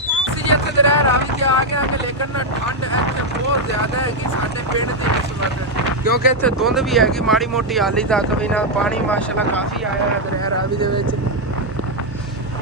इत्थे रह रावी के आ गया कि लेकिन ना ठंड इत्थे बहुत ज्यादा है कि साडे पिंड दी निस्बत क्योंकि इत्थे धुंध भी हैगी माड़ी मोटी हाली तक भी ना पानी माशाल्लाह काफी आया है रह रावी दे विच।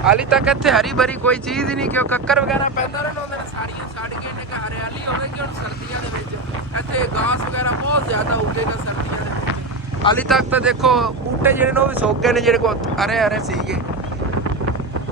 हाली तक इत्थे हरी भरी कोई चीज़ ही नहीं क्यों कक्कर वगैरह पैंदा रहना उन्होंने सारियां सड़ गए ने कि हरियाली होगी हुण सर्दियां दे विच इत्थे घास वगैरह बहुत ज्यादा उगेगा सर्दियां दे विच। हाली तक तो देखो बूटे जिहड़े ने वो भी सुक गए ने जिहड़े को हरे हरे सीगे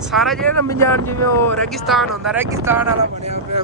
सारा जो ना मिजान जिमें वो रेगिस्तान होंदा रेगिस्तान वाला बनया पे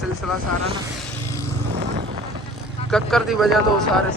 सिलसिला सारा ना कक्कर की वजह तो सारे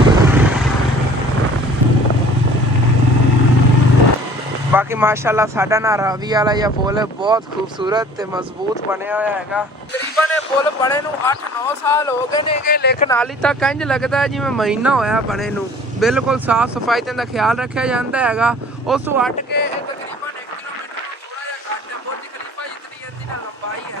बाकी माशाल्लाह साडा ना रावी वाला या पुल बहुत खूबसूरत ते मजबूत बनया होया हैगा। तकरीबन ये पुल बने नूं 8-9 साल हो गए ने लेकिन हाली तक इंज लगदा है जिवें महीना होया बने नूं। बिल्कुल साफ सफाई ते ख्याल रखा जाता हैगा। उस तो हट के तकरीबन 1 किलोमीटर थोड़ा जिहा घट है। बुर्ज खलीफा जितनी इहदी ना लंबाई है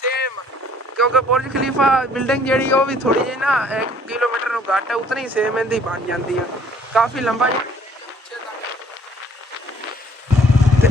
सेम क्योंकि बुर्ज खलीफा बिल्डिंग जिहड़ी वो भी थोड़ी जी ना 1 किलोमीटर नूं घट है उतनी सेम इहदी बन जाती है काफ़ी लंबा।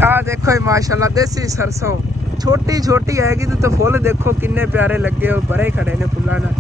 आ देखो माशाल्लाह देसी सरसों छोटी छोटी हैगी तो फुल देखो किन्ने प्यारे लगे हो बड़े खड़े ने फुल्लां नाल।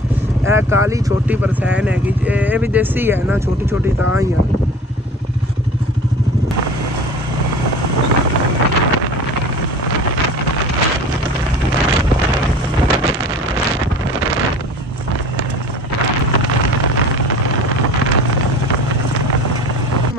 ए काली छोटी बरसैन हैगी ये भी देसी है ना छोटी छोटी तां ही आ।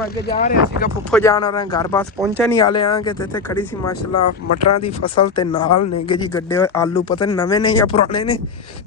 अगे जा रहे सीगा फुफो जान और घर पास पहुंचे नहीं आले आके ते इत्थे खड़ी सी माशाल्लाह मटरां दी फसल ते नाल नेगे जी गड्डे हुए आलू पता नहीं नवे ने या पुराने ने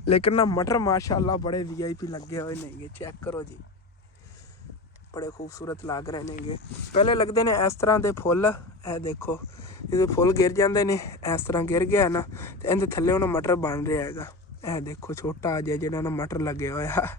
लेकिन ना मटर माशाल्लाह बड़े VIP लगे हुए नेगे। चेक करो जी बड़े खूबसूरत लग रहे नेगे। पहले लगते ने इस तरह के फुल ए देखो ये फुल गिर जाते ने इस तरह गिर गया ना तो इहदे थल्ले हुण मटर बन रहा हैगा। ए देखो छोटा जिहा जिहड़ा ना मटर लगे होया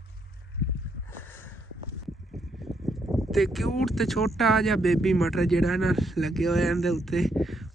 ते क्यूट ते छोटा जिहा बेबी मटर जिहड़ा ना लगे होए इहदे उत्ते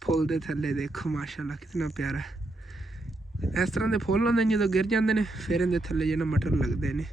फुल दे थल्ले देखो माशाल्लाह कितना प्यारा। इस तरह के फुल होंदे जो गिर जाते हैं फिर इहदे थल्ले जिहड़े मटर लगते हैं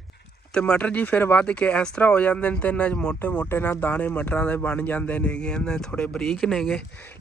ते मटर जी फिर वध के इस तरह हो जाते हैं तो इन्हां मोटे मोटे ना दाने मटरां दे बन जाते नेगे। इन्हां थोड़े बरीक नेगे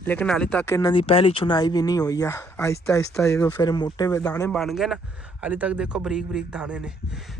लेकिन हाली तक इन्हां दी पहली चुनाई भी नहीं हुई आ। आहिस्ता आहिस्ता जो फिर मोटे दाने बन गए ना हाली तक देखो बरीक बरीक दाने ने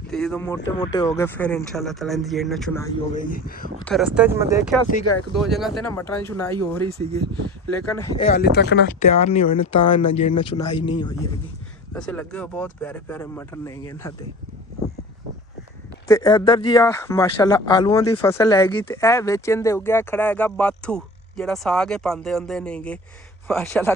तो जो मोटे मोटे हो गए फिर इंशाल्लाह ताला इनकी जेहड़ी चुनाई होगी। उत्थे रस्ते मैं देखा सीगा 1-2 जगह ते ना मटरां की चुनाई हो रही सीगी लेकिन ये हाली तक ना तैयार नहीं होए तां इन्हां जेहड़ी चुनाई नहीं हुई हैगी। वैसे लगे हो बहुत प्यारे प्यारे मटर नेगे इन्हां ते इधर जी आ माशाल्लाह आलूआं दी फसल हैगी ते ए विच इहदे उग्या खड़ा हैगा बाथू जिहड़ा साग के पांदे हुंदे नेगे। माशाल्लाह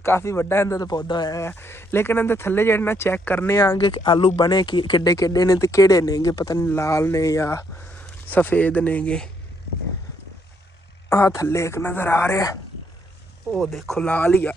काफ़ी वड्डा इहदा पौधा है लेकिन इहदे थल्ले जेहड़े ना चेक करने आंगे कि आलू बने कि किड्डे किड्डे ने ते किहड़े नेगे पता नहीं लाल ने या सफ़ेद नेगे। आ थल्ले एक नज़र आ रहा ओ देखो लाल ही आ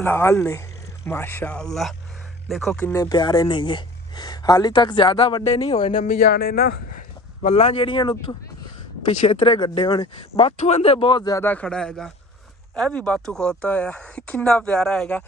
लाल ने माशाल्लाह देखो किन्ने प्यारे नेगे। हाली तक ज़्यादा वड्डे नहीं होए नमी जाने ना वल्लां जेहड़ियां पिछेतरे गड्ढे होने। बाथू इहदे बहुत ज़्यादा खड़ा हैगा यह भी बाथू खोता है कितना प्यारा हैगा।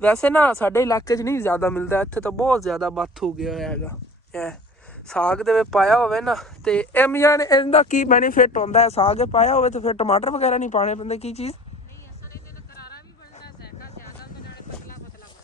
वैसे ना साडे इलाके च नहीं ज़्यादा मिलता इत्थे तो बहुत ज़्यादा बाथू गया हैगा। साग दे पाया होवे ना तो एम जाने इहदा की बेनीफिट होंदा है साग पाया होवे तो फिर टमाटर वगैरह नहीं पाने पैंदे की चीज़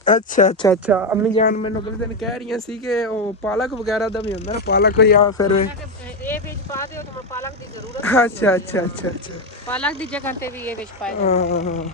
ਅੱਛਾ ਅੱਛਾ ਅੱਛਾ, ਅੰਮੀ ਜਾਨ ਮੈਨੂੰ ਅਗਲੇ ਦਿਨ ਕਹਿ ਰਹੀਆਂ ਸੀ ਕਿ ਉਹ ਪਾਲਕ ਵਗੈਰਾ ਦਾ ਵੀ ਹੁੰਦਾ ਨਾ, ਪਾਲਕ ਜਾਂ ਫਿਰ ਇਹ ਵਿੱਚ ਪਾ ਦਿਓ ਤਾਂ ਪਾਲਕ ਦੀ ਜ਼ਰੂਰਤ ਨਹੀਂ ਅੱਛਾ ਹੁੰਦੀ। ਅੱਛਾ ਹਾਂ, ਅੱਛਾ ਅੱਛਾ। ਪਾਲਕ ਦੀ ਜਗ੍ਹਾ ਤੇ ਵੀ ਇਹ ਵਿੱਚ ਪਾਇਆ ਜਾਂਦਾ। ਹਾਂ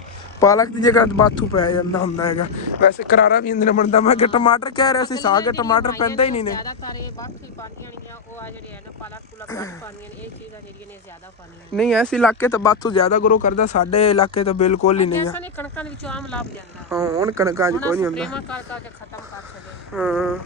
ਪਾਲਕ ਦੀ ਜਗ੍ਹਾ ਬਾਥੂ ਪੈ ਜਾਂਦਾ ਹੁੰਦਾ ਹੈਗਾ, ਵੈਸੇ ਕਰਾਰਾ ਵੀ ਇੰਨੇ ਬਣਦਾ। ਮੈਂ ਕਿ ਟਮਾਟਰ ਕਹਿ ਰਿਹਾ ਸੀ, ਸਾਗ ਟਮਾਟਰ ਪੈਂਦਾ ਹੀ ਨਹੀਂ ਨੇ। ਜ਼ਿਆਦਾਤਰ ਇਹ ਬਾਥੂ ਹੀ ਪਾਉਂਦੀਆਂ ਨੇਗੀਆਂ, ਉਹ ਆ ਜਿਹੜੇ ਹੈ ਨਾ ਪਾਲਕ ਪੂਲਕ ਘੱਟ ਪਾਉਂਦੀਆਂ ਨੇ, ਇਹ ਚੀਜ਼ਾਂ ਜਿਹੜੀਆਂ ਨੇ ਜ਼ਿਆਦਾ ਪਾਉਂਦੀਆਂ ਨੇ। ਨਹੀਂ ਐਸ ਇਲਾਕੇ ਤਾਂ ਬਾਥੂ ਜ਼ਿਆਦਾ ਗਰੋ ਕਰਦਾ, ਸਾਡੇ ਇਲਾਕੇ ਤਾਂ ਬਿਲਕੁਲ ਹੀ ਨਹੀਂ ਆ। ਜੈਸਾ ਨੇ ਕਣਕਾਂ ਦੇ ਵਿੱਚੋਂ ਆਮ ਲੱਭ ਜਾਂਦਾ। ਹਾਂ ਹੁਣ ਕਣਕਾਂ 'ਚ ਹੁਣ ਕੋਈ ਨਹੀਂ ਹੁੰਦਾ। ਸਪਰੇਵਾਂ ਕਰ ਕਰਕੇ ਖਤਮ ਕਰ ਛੱਡੇ। ਹਾਂ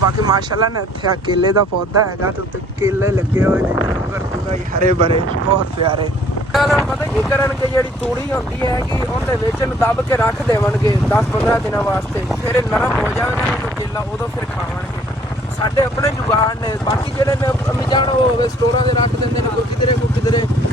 ਬਾਕੀ ਮਾਸ਼ਾਅੱਲਾ ਨੇ ਇੱਥੇ ਆ ਕੇਲੇ ਦਾ ਪੌਦਾ ਹੈਗਾ ਤੇ ਉੱਤੇ ਕੇਲੇ ਲੱਗੇ ਹੋਏ ਨੇ, ਜਨਵਰ ਪੂਰਾ ਹੀ ਹਰੇ ਭਰੇ ਬਹੁਤ ਪਿਆਰੇ। ਇਹਨਾਂ ਨੂੰ ਪਤਾ ਕੀ ਕਰਨਗੇ, ਜਿਹੜੀ ਤੂੜੀ ਹੁੰਦੀ ਹੈ ਕਿ ਉਹਦੇ ਵਿੱਚ ਨੂੰ ਦੱਬ ਕੇ ਰੱਖ ਦੇਵਣਗੇ 10-15 ਦਿਨਾਂ ਵਾਸਤੇ, ਫਿਰ ਇਹ ਨਰਮ ਹੋ ਜਾਵੇਗਾ ਜਦੋਂ ਕੇਲਾ, ਉਦੋਂ ਫਿਰ ਖਾਵਣਗੇ। ਸਾਡੇ ਆਪਣੇ ਜੁਗਾੜ ਨੇ, ਬਾਕੀ ਜਿਹੜੇ ਨੇ ਅਮੀ ਜਾਨ ਉਹ ਸਟੋਰਾਂ ਦੇ ਰੱਖ ਦਿੰਦੇ ਨੇ, ਕੋਈ ਕਿਧਰੇ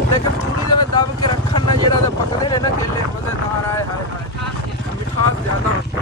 ਲੇਕਿਨ ਤੂੜੀ ਦੇ ਵਿੱਚ ਦੱਬ ਕੇ ਰੱਖਣ ਨਾਲ ਜਿਹੜਾ ਤਾਂ ਪੱਕਦੇ ਨੇ ਨਾ ਕੇਲੇ, ਮਜ਼ੇਦਾਰ ਆਏ ਹਾਏ ਹਾਏ, ਮਿਠਾਸ ਜ਼ਿਆਦਾ ਹੁੰਦੀ।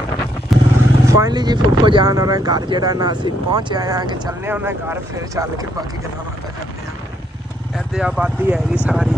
ਫਾਈਨਲੀ ਜੀ ਫੁੱਫੋ ਜਾਨ ਉਹਨਾਂ ਘਰ ਜਿਹੜਾ ਨਾ ਅਸੀਂ ਪਹੁੰਚ ਆਏ ਹਾਂ, ਕਿ ਚੱਲਦੇ ਹਾਂ ਉਹਨਾਂ ਘਰ, ਫਿਰ ਚੱਲ ਕੇ ਬਾਕੀ ਗੱਲਾਂ ਬਾਤਾਂ ਕਰਦੇ ਹਾਂ। ਇੱਥੇ ਆਬਾਦੀ ਹੈਗੀ ਸਾਰੀ।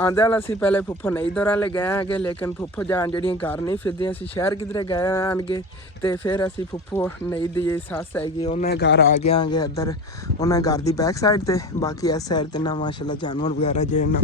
ਆਂਦੇ ਵਾਲਾ ਅਸੀਂ ਪਹਿਲੇ ਫੁੱਫੋ ਨਹੀਂ ਦੌਰਾ ਲੈ ਗਏ ਹੈਗੇ, ਲੇਕਿਨ ਫੁੱਫੋ ਜਾਨ ਜਿਹੜੀਆਂ ਘਰ ਨਹੀਂ ਫਿਰਦੀਆਂ, ਅਸੀਂ ਸ਼ਹਿਰ ਕਿਧਰੇ ਗਏ ਆਣਗੇ ਤੇ ਫਿਰ ਅਸੀਂ ਫੁੱਫੋ ਨਹੀਂ ਦੀ ਸੱਸ ਹੈਗੀ ਉਹਨਾਂ ਘਰ ਆ ਗਏ ਆਂਗੇ ਇੱਧਰ, ਉਹਨਾਂ ਘਰ ਦੀ ਬੈਕ ਸਾਈਡ ਤੇ। ਬਾਕੀ ਇਸ ਸਾਈਡ ਤੇ ਨਾ ਮਾਸ਼ਾਅੱਲਾ ਜਾਨਵਰ ਵਗੈਰਾ ਜਿਹੜੇ ਨਾ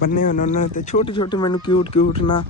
ਬੰਨੇ ਹੋਏ ਉਹਨਾਂ ਤੇ ਛੋਟੇ ਛੋਟੇ ਮੈਨੂੰ ਕਿਊਟ ਨਾ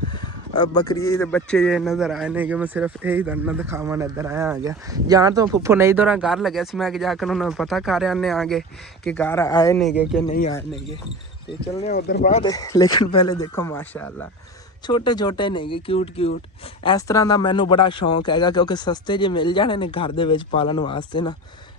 बकरी ਦੇ ਬੱਚੇ ਜੇ ਨਜ਼ਰ ਆਏ ਨੇ ਕਿ ਮੈਂ ਸਿਰਫ ਇਹੀ ਤੁਹਾਨੂੰ ਦਿਖਾਵਾਂ। ਇੱਧਰ ਆਇਆ ਆ ਗਿਆ ਜਾਂ ਤਾਂ ਫੁੱਫੋ ਨਹੀਂ ਦੌਰਾ ਘਰ ਲੱਗਿਆ ਸੀ, ਮੈਂ ਕਿ ਜਾ ਕੇ ਉਹਨਾਂ ਨੂੰ ਪਤਾ ਕਰ ਆਨੇ ਆਗੇ ਕਿ ਘਰ ਆਏ ਨੇਗੇ ਕਿ ਨਹੀਂ ਆਏ ਨੇਗੇ, ਤੇ ਚੱਲਨੇ ਆ ਉਧਰ ਬਾਅਦ। ਲੇਕਿਨ ਪਹਿਲੇ ਦੇਖੋ ਮਾਸ਼ਾਅੱਲਾ ਛੋਟੇ ਛੋਟੇ ਨੇਗੇ ਕਿਊਟ। ਇਸ ਤਰ੍ਹਾਂ ਦਾ ਮੈਨੂੰ ਬੜਾ ਸ਼ੌਂਕ ਹੈਗਾ, ਕਿਉਂਕਿ ਸਸਤੇ ਜੇ ਮਿਲ ਜਾਣੇ ਨੇ ਘਰ ਦੇ ਵਿੱਚ ਪਾਲਣ ਵਾਸਤੇ ਨਾ,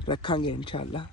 ਰੱਖਾਂਗੇ ਇਨਸ਼ਾਅੱਲਾ।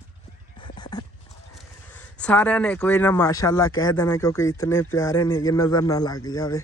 ਸਾਰਿਆਂ ਨੇ ਇੱਕ ਵਾਰੀ ਨਾ ਮਾਸ਼ਾਅੱਲਾ ਕਹਿ ਦੇਣਾ, ਕਿਉਂਕਿ ਇਤਨੇ ਪਿਆਰੇ ਨੇਗੇ, ਨਜ਼ਰ ਨਾ ਲੱਗ ਜਾਵੇ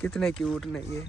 ਕਿਤਨੇ ਕਿਊਟ ਨੇਗੇ।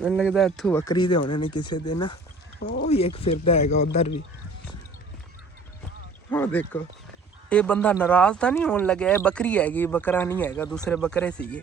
ਮੈਨੂੰ ਲੱਗਦਾ ਇੱਥੋਂ ਬੱਕਰੀ ਦੇ ਹੋਣੇ ਨੇ ਕਿਸੇ ਦੇ ਨਾ, ਉਹ ਵੀ ਇੱਕ ਫਿਰਦਾ ਹੈਗਾ ਉੱਧਰ ਵੀ। ਉਹ ਦੇਖੋ ਇਹ ਬੰਦਾ ਨਾਰਾਜ਼ ਤਾਂ ਨਹੀਂ ਹੋਣ ਲੱਗਿਆ, ਇਹ ਬੱਕਰੀ ਹੈਗੀ, ਬੱਕਰਾ ਨਹੀਂ ਹੈਗਾ, ਦੂਸਰੇ ਬੱਕਰੇ ਸੀਗੇ।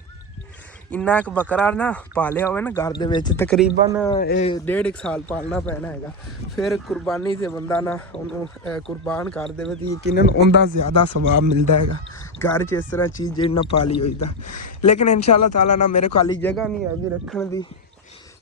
ਇੰਨਾ ਇੱਕ ਬੱਕਰਾ ਨਾ ਪਾਲਿਆ ਹੋਵੇ ਨਾ ਘਰ ਦੇ ਵਿੱਚ, ਤਕਰੀਬਨ ਇਹ 1.5 ਸਾਲ ਪਾਲਣਾ ਪੈਣਾ ਹੈਗਾ, ਫਿਰ ਕੁਰਬਾਨੀ ਤੇ ਬੰਦਾ ਨਾ ਉਹਨੂੰ ਕੁਰਬਾਨ ਕਰ ਦੇਵੇ ਤਾਂ ਯਕੀਨਨ ਉਹਦਾ ਜ਼ਿਆਦਾ ਸਵਾਬ ਮਿਲਦਾ ਹੈਗਾ ਘਰ 'ਚ ਇਸ ਤਰ੍ਹਾਂ ਚੀਜ਼ ਜਿਹੜੀ ਨਾ ਪਾਲੀ ਹੋਈ ਤਾਂ। ਲੇਕਿਨ ਇਨਸ਼ਾਅੱਲਾ ਤਾਲਾ ਨਾ ਮੇਰੇ ਕੋਲ ਹਾਲੀ ਜਗ੍ਹਾ ਨਹੀਂ ਹੈਗੀ ਰੱਖਣ ਦੀ,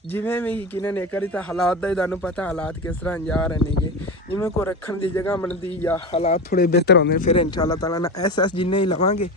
ਜਿਵੇਂ ਵੀ ਯਕੀਨਨ ਇੱਕ ਵਾਰੀ ਤਾਂ ਹਾਲਾਤ ਦਾ ਹੀ ਤੁਹਾਨੂੰ ਪਤਾ ਹਾਲਾਤ ਕਿਸ ਤਰ੍ਹਾਂ ਜਾ ਰਹੇ ਨੇਗੇ, ਜਿਵੇਂ ਕੋਈ ਰੱਖਣ ਦੀ ਜਗ੍ਹਾ ਬਣਦੀ ਜਾਂ ਹਾਲਾਤ ਥੋੜ੍ਹੇ ਬਿਹਤਰ ਹੁੰਦੇ ਫਿਰ ਇਨਸ਼ਾਅੱਲਾ ਤਾਲਾ ਨਾ ਐਸ ਜਿੰਨੇ ਹੀ ਲਵਾਂਗੇ,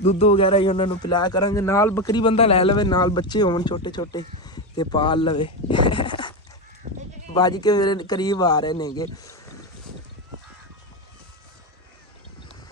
ਦੁੱਧ ਵਗੈਰਾ ਹੀ ਉਹਨਾਂ ਨੂੰ ਪਿਲਾਇਆ ਕਰਾਂਗੇ, ਨਾਲ ਬੱਕਰੀ ਬੰਦਾ ਲੈ ਲਵੇ, ਨਾਲ ਬੱਚੇ ਹੋਣ ਛੋਟੇ ਛੋਟੇ ਤੇ ਪਾਲ ਲਵੇ। ਬਾਜ ਕੇ ਮੇਰੇ ਕਰੀਬ ਆ ਰਹੇ ਨੇਗੇ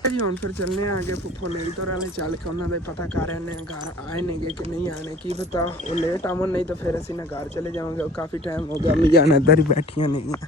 ਜੀ। ਹੁਣ ਫਿਰ ਚੱਲਨੇ ਆ ਅੱਗੇ ਫੁੱਫੋ ਨੇੜੀ ਤੋਂ ਵਾਲੇ ਚੱਲ ਕੇ ਉਹਨਾਂ ਦਾ ਪਤਾ ਕਰ ਆਨੇ ਆ ਘਰ ਆਏ ਨੇਗੇ ਕਿ ਨਹੀਂ ਆਣੇ, ਕੀ ਪਤਾ ਉਹ ਲੇਟ ਆਵਣ, ਨਹੀਂ ਤਾਂ ਫਿਰ ਅਸੀਂ ਨਾ ਘਰ ਚਲੇ ਜਾਵਾਂਗੇ। ਕਾਫੀ ਟਾਈਮ ਹੋ ਗਿਆ, ਅਮੀ ਜਾਨ ਇੱਧਰ ਹੀ ਬੈਠੀਆਂ ਨੇਗੀਆਂ,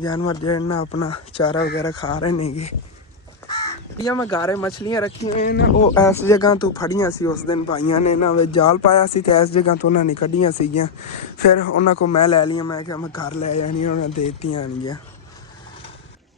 ਜਾਨਵਰ ਜਿਹੜੇ ਨਾ ਆਪਣਾ ਚਾਰਾ ਵਗੈਰਾ ਖਾ ਰਹੇ ਨੇਗੇ। ਜਾਂ ਮੈਂ ਘਾਰੇ ਮਛਲੀਆਂ ਰੱਖੀਆਂ ਹੋਈਆਂ ਨਾ, ਉਹ ਇਸ ਜਗ੍ਹਾ ਤੋਂ ਫੜੀਆਂ ਸੀ ਉਸ ਦਿਨ ਭਾਈਆਂ ਨੇ, ਇਹਨਾਂ ਵਿੱਚ ਜਾਲ ਪਾਇਆ ਸੀ ਤੇ ਇਸ ਜਗ੍ਹਾ ਤੋਂ ਉਹਨਾਂ ਨੇ ਕੱਢੀਆਂ ਸੀਗੀਆਂ, ਫਿਰ ਉਹਨਾਂ ਕੋਲ ਮੈਂ ਲੈ ਲਈਆਂ, ਮੈਂ ਕਿਹਾ ਮੈਂ ਘਰ ਲੈ ਜਾਣੀਆਂ, ਉਹਨਾਂ ਦੇ ਦਿੱਤੀਆਂ ਆਣਗੀਆਂ।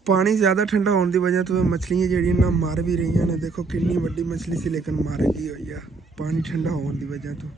ਪਾਣੀ ਜ਼ਿਆਦਾ ਠੰਡਾ ਹੋਣ ਦੀ ਵਜ੍ਹਾ ਤੋਂ ਮਛਲੀਆਂ ਜਿਹੜੀਆਂ ਨਾ ਮਰ ਵੀ ਰਹੀਆਂ ਨੇ, ਦੇਖੋ ਕਿੰਨੀ ਵੱਡੀ ਮਛਲੀ ਸੀ ਲੇਕਿਨ ਮਰ ਗਈ ਹੋਈ ਆ ਪਾਣੀ ਠੰਡਾ ਹੋਣ ਦੀ ਵਜ੍ਹਾ ਤੋਂ।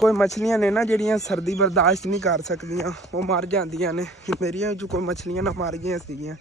ਕੋਈ ਮਛਲੀਆਂ ਨੇ ਨਾ ਜਿਹੜੀਆਂ ਸਰਦੀ ਬਰਦਾਸ਼ਤ ਨਹੀਂ ਕਰ ਸਕਦੀਆਂ, ਉਹ ਮਰ ਜਾਂਦੀਆਂ ਨੇ। ਮੇਰੀਆਂ ਜੋ ਕੋਈ ਮਛਲੀਆਂ ਨਾ ਮਰ ਗਈਆਂ ਸੀਗੀਆਂ,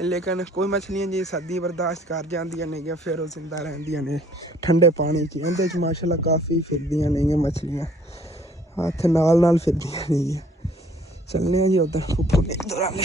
ਲੇਕਿਨ ਕੋਈ ਮਛਲੀਆਂ ਜੀ ਸਰਦੀ ਬਰਦਾਸ਼ਤ ਕਰ ਜਾਂਦੀਆਂ ਨੇਗੀਆਂ, ਫਿਰ ਉਹ ਜ਼ਿੰਦਾ ਰਹਿੰਦੀਆਂ ਨੇ ਠੰਡੇ ਪਾਣੀ 'ਚ। ਇਹਦੇ 'ਚ ਮਾਸ਼ਾਅੱਲਾ ਕਾਫੀ ਫਿਰਦੀਆਂ ਨੇਗੀਆਂ ਮਛਲੀਆਂ, ਹੱਥ ਨਾਲ ਫਿਰਦੀਆਂ ਨੇਗੀਆਂ। ਚੱਲਦੇ ਆ ਜੀ ਉੱਧਰ ਫੁੱਫੋ ਨੇ ਦੌਰਾਨੇ।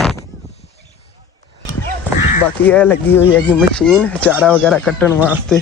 ਬਾਕੀ ਇਹ ਲੱਗੀ ਹੋਈ ਹੈਗੀ ਮਸ਼ੀਨ ਚਾਰਾ ਵਗੈਰਾ ਕੱਟਣ ਵਾਸਤੇ।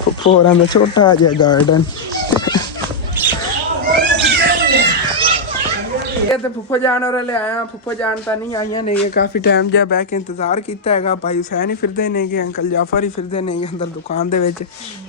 ਫੁੱਫੋ ਹੋਰਾਂ ਦਾ ਛੋਟਾ ਜਿਹਾ ਗਾਰਡਨ। ਤੇ ਫੁੱਫੋ ਜਾਨ ਔਰ ਲੈ ਆਇਆ, ਫੁੱਫੋ ਜਾਨ ਤਾਂ ਨਹੀਂ ਆਈਆਂ ਨੇਗੇ, ਕਾਫੀ ਟਾਈਮ ਜਿਹਾ ਬਹਿ ਕੇ ਇੰਤਜ਼ਾਰ ਕੀਤਾ ਹੈਗਾ। ਭਾਈ ਹੁਸੈਨ ਹੀ ਫਿਰਦੇ ਨੇਗੇ, ਅੰਕਲ ਜਾਫਰ ਹੀ ਫਿਰਦੇ ਨੇਗੇ ਅੰਦਰ ਦੁਕਾਨ ਦੇ ਵਿੱਚ,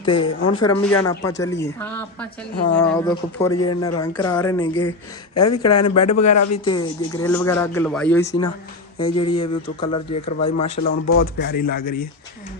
ਤੇ ਹੁਣ ਫਿਰ ਅੰਮੀ ਜਾਨ ਆਪਾਂ ਚੱਲੀਏ। ਹਾਂ ਉਦੋਂ ਫੁੱਫੋ ਜਿਹੜੇ ਨੇ ਰੰਗ ਕਰਾ ਰਹੇ ਨੇਗੇ, ਇਹ ਵੀ ਕਰਾਏ ਨੇ ਬੈੱਡ ਵਗੈਰਾ ਵੀ, ਤੇ ਜੇ ਗ੍ਰਿਲ ਵਗੈਰਾ ਅੱਗੇ ਲਵਾਈ ਹੋਈ ਸੀ ਨਾ, ਇਹ ਜਿਹੜੀ ਹੈ ਵੀ ਉਤੋਂ ਕਲਰ ਜੇ ਕਰਵਾਈ ਮਾਸ਼ਾਅੱਲਾ ਹੁਣ ਬਹੁਤ ਪਿਆਰੀ ਲੱਗ ਰਹੀ ਹੈ।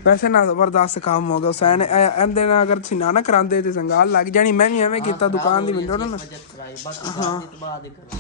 ਵੈਸੇ ਨਾ ਜ਼ਬਰਦਸਤ ਕੰਮ ਹੋ ਗਿਆ ਹੁਸੈਨ, ਇਹਦੇ ਨਾਲ ਅਗਰ ਤੁਸੀਂ ਨਾ ਕਰਾਉਂਦੇ ਤੇ ਸੰਗਾਲ ਲੱਗ ਜਾਣੀ। ਮੈਂ ਵੀ ਐਵੇਂ ਕੀਤਾ ਦੁਕਾਨ ਦੀ ਵਿੰਡੋ ਨਾ।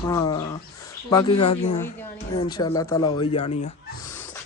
ਹਾਂ ਬਾਕੀ ਕਰਦੇ ਹਾਂ ਇਨਸ਼ਾਅੱਲਾ ਤਾਲਾ ਹੋ ਹੀ ਜਾਣੀ ਆ।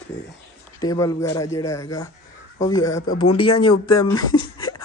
ਤੇ ਟੇਬਲ ਵਗੈਰਾ ਜਿਹੜਾ ਹੈਗਾ ਉਹ ਵੀ ਹੋਇਆ ਪਿਆ, ਬੂੰਡੀਆਂ ਜੀ ਉੱਤੇ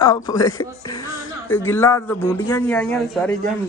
ਆਪ ਗਿੱਲਾ ਤਾਂ ਬੂੰਡੀਆਂ ਜੀ ਆਈਆਂ ਨੇ ਸਾਰੀ ਜਮ।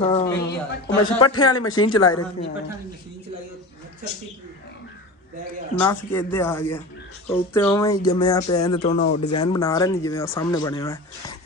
ਹਾਂ ਪੱਠਿਆਂ ਵਾਲੀ ਮਸ਼ੀਨ ਚਲਾਈ ਰੱਖੀ। ਨਸ ਕੇ ਇੱਦੇ ਆ ਗਿਆ ਉੱਤੇ ਉਵੇਂ ਹੀ ਜੰਮਿਆ ਪਿਆ ਇਹਦੇ ਤੋਂ ਨਾ ਉਹ ਡਿਜ਼ਾਈਨ ਬਣਾ ਰਹੇ ਨੇ ਜਿਵੇਂ ਉਹ ਸਾਹਮਣੇ ਬਣਿਆ ਹੋਇਆ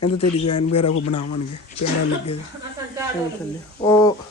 ਇਹਦੇ ਤੇ ਡਿਜ਼ਾਈਨ ਵਗੈਰਾ ਕੋ ਬਣਾਵਾਂਗੇ ਪਿਆਰਾ ਲੱਗੇਗਾ ਥੱਲੇ ਉਹ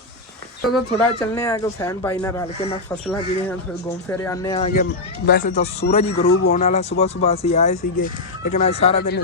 तो थोड़ा चलने आ कि फैन भाई ना रल के ना फसलों ਜਿਹੜੀਆਂ ਫਿਰ घूम फिर आने आगे वैसे तो सूरज ही गरूब होने वाला सुबह ਅਸੀਂ ਆਏ ਸੀਗੇ लेकिन आज सारा दिन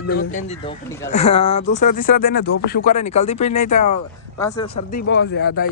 हाँ दूसरा तीसरा दिन धुੱਪ शुक्र है निकलती पई नहीं तो बस सर्दी बहुत ज़्यादा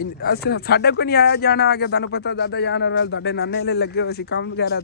ਸਾਡੇ कोई नहीं आया जाना आगे ਤੁਹਾਨੂੰ ਪਤਾ ਦਾਦਾ ਜਾਨ और ਤੁਹਾਡੇ ਨਾਨੇ ले लगे हुए सी काम वगैरह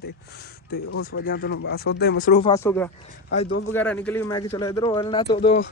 ਤੇ ਉਸ ਵਜ੍ਹਾ ਤੋਂ ਬਸ ਉੱਦਾਂ ਹੀ ਮਸਰੂਫ ਹੋ ਗਿਆ ਅੱਜ ਧੁੱਪ ਵਗੈਰਾ ਨਿਕਲੀ ਮੈਂ ਕਿ ਚਲੋ ਇਧਰ ਹੋ ਲੈਣਾ ਤੇ ਉਦੋਂ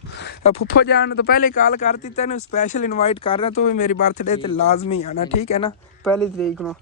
ਫੁੱਫੋ ਜਾਣ ਤੋਂ ਪਹਿਲੇ ਕਾਲ ਕਰਤੀ ਤੈਨੂੰ ਸਪੈਸ਼ਲ ਇਨਵਾਈਟ ਕਰ ਰਿਹਾ ਤੂੰ ਵੀ ਮੇਰੀ ਬਰਥਡੇ ਤੇ ਲਾਜ਼ਮੀ ਆਣਾ ਠੀਕ ਹੈ ਨਾ 1 ਤਰੀਕ ਨੂੰ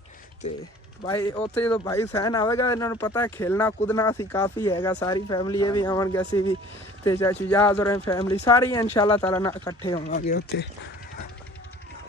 ਤੇ ਭਾਈ ਉੱਥੇ ਜਦੋਂ ਭਾਈ ਹੁਸੈਨ ਆਵੇਗਾ ਇਹਨਾਂ ਨੂੰ ਪਤਾ ਖੇਲਣਾ ਕੁਦਣਾ ਅਸੀਂ ਕਾਫੀ ਹੈਗਾ ਸਾਰੀ ਫੈਮਿਲੀ ਇਹ ਵੀ ਆਵਣਗੇ ਅਸੀਂ ਵੀ ਤੇ ਚਾਚੂ ਜਹਾਜ਼ ਔਰ ਫੈਮਿਲੀ ਸਾਰੀ ਇਨਸ਼ਾਅੱਲਾ ਤਾਲਾ ਨਾਲ ਇਕੱਠੇ ਹੋਵਾਂਗੇ ਉੱਥੇ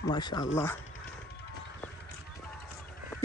ਮਾਸ਼ਾਅੱਲਾ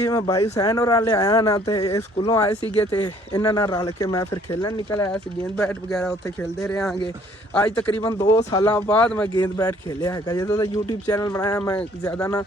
मैं भाई हुसैन और आया ना तो स्कूलों आए सीगे ते इन्हां नाल रल के मैं फिर खेलन निकल आया सी गेंद बैट वगैरह उत्थे खेलते रहांगे अज तकरीबन 2 साल बाद मैं गेंद बैट खेलिया है जो तो यूट्यूब चैनल बनाया मैं ज़्यादा ना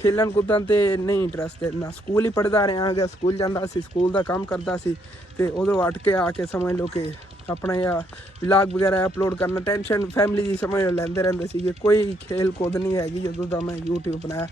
खेलन कूदन ते नहीं इंटरस्ट ना स्कूल ही पढ़ता रहा स्कूल जाता सी स्कूल का काम करता सी ते उधरों अट के आके समझ लो कि अपना या व्लॉग वगैरह अपलोड करना टेंशन फैमिली की समझ लेंदे रहंदे सीगे कोई खेल कूद नहीं हैगी जदों दा मैं यूट्यूब बनाया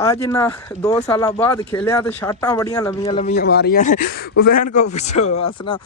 आज ना 2 साल बाद खेलिया तो शाटां बड़ियां लम्मियां मारियां ने हुसैन को पुछो हसना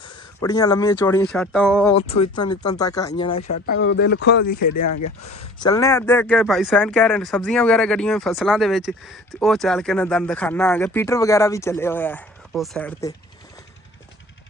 बड़ियां लम्मियां चौड़ियां शाटां उत्थों इतन तक आईयां ने शाटां को दिल खो के खेडिया गया चलने अद्धे अगे भाई हुसैन कह रहे हैं सब्जियां वगैरह गड्डियां फसलों के विच ते ओह चल के ना दन दिखाना आ गया पीटर वगैरह भी चले होया है उस साइड ते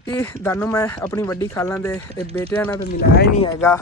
ਤੁਹਾਨੂੰ ਮੈਂ ਆਪਣੀ ਵੱਡੀ ਖਾਲਾਂ ਦੇ ਬੇਟਿਆਂ ਨਾਲ ਤਾਂ ਮਿਲਾਇਆ ਹੀ ਨਹੀਂ ਹੈਗਾ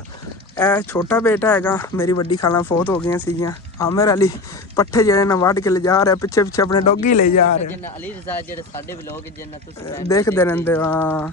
ਇਹ ਛੋਟਾ ਬੇਟਾ ਹੈਗਾ ਮੇਰੀ ਵੱਡੀ ਖਾਲਾਂ ਫੌਤ ਹੋ ਗਈਆਂ ਸੀਗੀਆਂ ਆਮਰ ਅਲੀ ਪੱਠੇ ਜਿਹੜੇ ਨਾ ਵੱਢ ਕੇ ਲਿਜਾ ਰਿਹਾ ਪਿੱਛੇ ਆਪਣੇ ਡੌਗੀ ਲੈ ਜਾ ਰਿਹਾ ਅਲੀ ਰਜ਼ਾ ਜਿਹੜੇ ਸਾਡੇ ਵਲੋਗ ਜਿੰਨਾ ਤੁਸੀਂ ਦੇਖਦੇ ਰਹਿੰਦੇ ਹਾਂ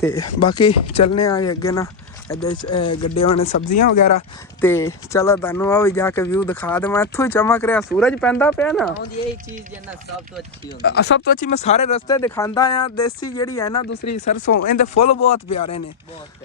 ਤੇ ਬਾਕੀ ਚੱਲਨੇ ਆ ਅੱਗੇ ਨਾ ਇਹਦੇ ਗੱਡੇ ਹੋਣੇ ਸਬਜ਼ੀਆਂ ਵਗੈਰਾ ਤੇ ਚਲੋ ਤੁਹਾਨੂੰ ਆ ਵੀ ਜਾ ਕੇ ਵਿਊ ਦਿਖਾ ਦੇਵਾਂ ਇੱਥੋਂ ਹੀ ਚਮਕ ਰਿਹਾ ਸੂਰਜ ਪੈਂਦਾ ਪਿਆ ਨਾ ਇਹ ਚੀਜ਼ ਜਿੰਨਾ ਸਭ ਤੋਂ ਅੱਛੀ ਹੁੰਦੀ ਸਭ ਤੋਂ ਅੱਛੀ ਮੈਂ ਸਾਰੇ ਰਸਤੇ ਦਿਖਾਉਂਦਾ ਆ ਦੇਸੀ ਜਿਹੜੀ ਹੈ ਨਾ ਦੂਸਰੀ ਸਰਸੋਂ ਇਹਦੇ ਫੁੱਲ ਬਹੁਤ ਪਿਆਰੇ ਨੇ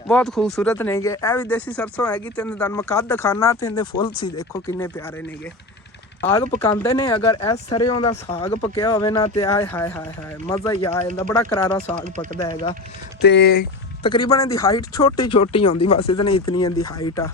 ਬਹੁਤ ਖੂਬਸੂਰਤ ਨੇਗੇ ਇਹ ਵੀ ਦੇਸੀ ਸਰਸੋਂ ਹੈਗੀ ਤੇ ਤੁਹਾਨੂੰ ਮੈਂ ਕੱਦ ਦਿਖਾਣਾ ਤੇ ਇਹਦੇ ਫੁੱਲ ਸੀ ਦੇਖੋ ਕਿੰਨੇ ਪਿਆਰੇ ਨੇਗੇ ਸਾਗ ਪਕਾਉਂਦੇ ਨੇ ਅਗਰ ਇਸ ਸਰੋਂ ਦਾ ਸਾਗ ਪਕਿਆ ਹੋਵੇ ਨਾ ਤੇ ਆਏ ਹਾਏ ਹਾਏ ਹਾਏ ਮਜ਼ਾ ਹੀ ਆ ਜਾਂਦਾ ਬੜਾ ਕਰਾਰਾ ਸਾਗ ਪਕਦਾ ਹੈਗਾ ਤੇ तकरीबन इहदी हाइट छोटी होंदी बस इतनी इहदी हाइट आ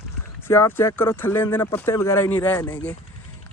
फिर आप चेक करो थल्ले इहदे ना पत्ते वगैरह ही नहीं रहे नेगे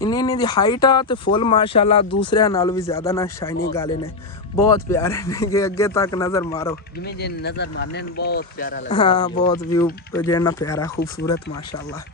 इन्नी दी हाइट आ ते फुल माशाल्लाह दूसरे नाल भी ज़्यादा ना शाइनिंग वाले ने बहुत प्यारे नेगे अगे तक नज़र मारो जिवें जे नज़र मारने बहुत प्यारा लगदा हाँ बहुत व्यू जो ना प्यारा खूबसूरत माशाल्लाह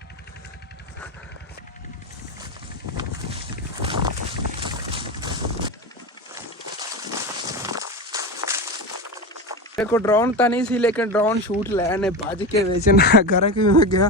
देखो ड्रोन तो नहीं सी लेकिन ड्रोन शूट लैने भज के बेचना घर कि मैं गया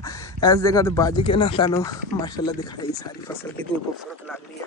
इस जगह तो भज के ना सानू माशाल्लाह दिखाई सारी फसल कितनी खूबसूरत लग रही है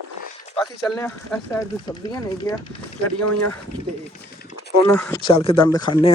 बाकी चलने इस साइड की सब्जियां नहीं गया गड्डियां हुई ते हुण चल के दम दिखाने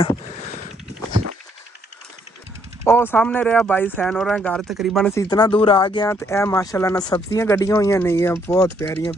ओ सामने रहा भाई हुसैन और घर तकरीबन असीं इतना दूर आ गया तो यह माशाल्लाह ना सब्जियां गड्डियां हुई नहीं है बहुत प्यारियां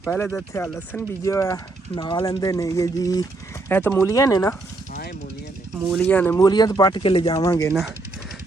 पहले तो इत्थे लसन बीजे होया ना लेंदे नहीं गे जी यह तो मूलियां ने ना मूलियां तो पट के ले जावांगे ना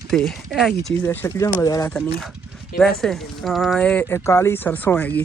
तो यह की चीज़ है शलजम वगैरह तो नहीं वैसे हाँ ये काली सरसों हैगी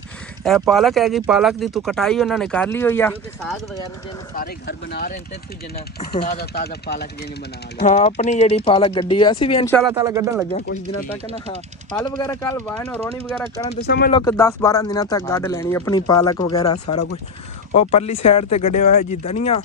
ए पालक हैगी पालक की तू कटाई उन्होंने कर ली हुई है साग वगैरह जिन्हें सारे घर बना रहे हैं ते जिन्हें ताज़ा पालक जिन्हें बना ले हाँ अपनी जी पालक गड्डी है असी भी इंशाल्लाह ताला गड्ढन लगे कुछ दिनों तक ना हाँ हल वगैरह कल वाहन रोनी वगैरह करन तो समझ लो कि 10-12 दिनों तक गड्ढ लेनी अपनी पालक वगैरह सारा कुछ और परली साइड ते गड्ढे हुआ है जी धनिया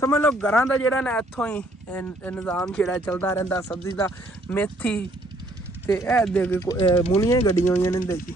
समझ लो घरां दा जेड़ा ना इत्थों ही निज़ाम जेड़ा चलदा रहिंदा सब्जी दा मेथी ते मूलियां गड्डियां होईयां ने जी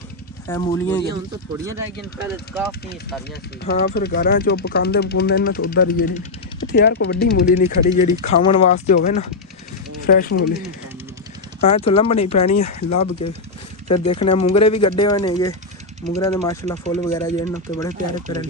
मूलियां हुण तो थोड़ियां रह गईयां पहले काफी सारियां सी हाँ फिर घरां चो पकांदे पुकांदे ना तो उधर जेड़ी इत्थे यार कोई वड्डी मूली नहीं खड़ी जेड़ी खावन वास्ते होवे ना फ्रैश मूली हाँ इत्थों लंबनी पैनी है लभ के फिर देखने मुंगरे भी गड्ढे हुए ने ये मुंगरे दे माशाल्लाह फुल वगैरह जेहड़े ने उत्ते बड़े प्यारे प्यारे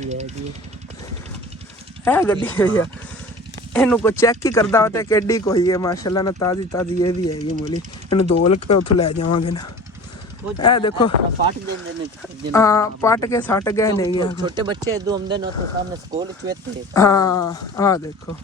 है गड्डी है इनू कोई चेक ही करता हो तो केडी कोई है माशाल्लाह ना ताज़ी ये भी है ये मूली इन दोल के उतो लै जावांगे ना ए देखो हाँ पट के सट गए नहीं छोटे बच्चे दो आंदे ने तो सामने स्कूल चुते हाँ हाँ देखो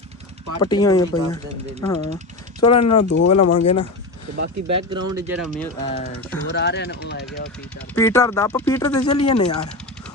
पट्टियां हुई पईयां हाँ चलो इन्हां दो लवांगे ना ते बाकी बैकग्राउंड जेड़ा शोर आ रहा है ना वो है गया पीटर दा पीटर ते चलिए ना यार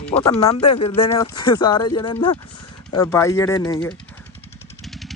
ਉਹ ਤਾਂ ਨਾਂਦੇ ਫਿਰਦੇ ਨੇ ਉੱਥੇ ਸਾਰੇ ਜਿਹੜੇ ਨਾ ਬਾਈ ਜਿਹੜੇ ਨੇਗੇ।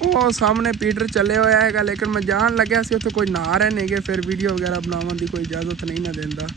ਉਹ ਸਾਹਮਣੇ ਪੀਟਰ ਚੱਲੇ ਹੋਇਆ ਹੈਗਾ, ਲੇਕਿਨ ਮੈਂ ਜਾਣ ਲੱਗਿਆ ਸੀ ਉੱਥੇ ਕੋਈ ਨਾ ਰਹੇ ਨੇਗੇ, ਫਿਰ ਵੀਡੀਓ ਵਗੈਰਾ ਬਣਾਉਣ ਦੀ ਕੋਈ ਇਜਾਜ਼ਤ ਨਹੀਂ ਨਾ ਦਿੰਦਾ,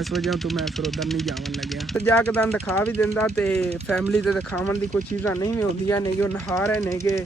ਇਸ ਵਜ੍ਹਾ ਤੋਂ ਮੈਂ ਫਿਰ ਉੱਧਰ ਨਹੀਂ ਜਾਵਣ ਲੱਗਿਆ। ਤੇ ਜਾ ਕੇ ਤੁਹਾਨੂੰ ਦਿਖਾ ਵੀ ਦਿੰਦਾ, ਤੇ ਫੈਮਿਲੀ ਦੇ ਦਿਖਾਉਣ ਦੀ ਕੋਈ ਚੀਜ਼ਾਂ ਨਹੀਂ ਵੀ ਹੁੰਦੀਆਂ ਨੇਗੇ। ਉਹ ਨਹਾ ਰਹੇ ਨੇਗੇ,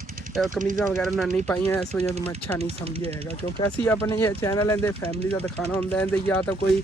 ਕਮੀਜ਼ਾਂ ਵਗੈਰਾ ਨਾਲ ਨਹੀਂ ਪਾਈਆਂ, ਇਸ ਵਜ੍ਹਾ ਤੋਂ ਮੈਂ ਅੱਛਾ ਨਹੀਂ ਸਮਝਿਆ ਹੈਗਾ, ਕਿਉਂਕਿ ਅਸੀਂ ਆਪਣੇ ਇਹ ਚੈਨਲ ਇਹਦੇ ਫੈਮਿਲੀ ਦਾ ਦਿਖਾਉਣਾ ਹੁੰਦਾ ਹੈ, ਜਾਂ ਤਾਂ ਕੋਈ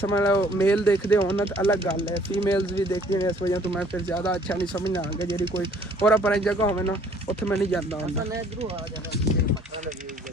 ਸਮਝ ਲਓ ਮੇਲ ਦੇਖਦੇ ਹੋਣ ਤਾਂ ਅਲੱਗ ਗੱਲ ਹੈ, ਫੀਮੇਲਸ ਵੀ ਦੇਖਦੇ ਨੇ, ਇਸ ਵਜ੍ਹਾ ਤੋਂ ਮੈਂ ਫਿਰ ਜ਼ਿਆਦਾ ਅੱਛਾ ਨਹੀਂ ਸਮਝਣਾ ਆਂਗਾ। ਜਿਹੜੀ ਕੋਈ ਹੋਰ ਆਪਣੀ ਜਗ੍ਹਾ ਹੋਵੇ ਨਾ ਉੱਥੇ ਮੈਂ ਨਹੀਂ ਜਾਂਦਾ ਹੁੰਦਾ।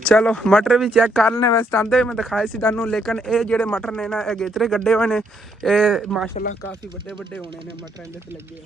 ਚਲੋ ਮਟਰ ਵੀ ਚੈੱਕ ਕਰ ਲੈਣੇ, ਵੈਸੇ ਆਂਦੇ ਮੈਂ ਦਿਖਾਏ ਸੀ ਤੁਹਾਨੂੰ, ਲੇਕਿਨ ਇਹ ਜਿਹੜੇ ਮਟਰ ਨੇ ਨਾ ਇਹ ਗੇਤਰੇ ਗੱਡੇ ਹੋਏ ਨੇ, ਇਹ ਮਾਸ਼ਾਅੱਲਾ ਕਾਫੀ ਵੱਡੇ ਵੱਡੇ ਹੋਣੇ ਨੇ ਮਟਰ ਇਹਦੇ ਤੇ ਲੱਗੇ।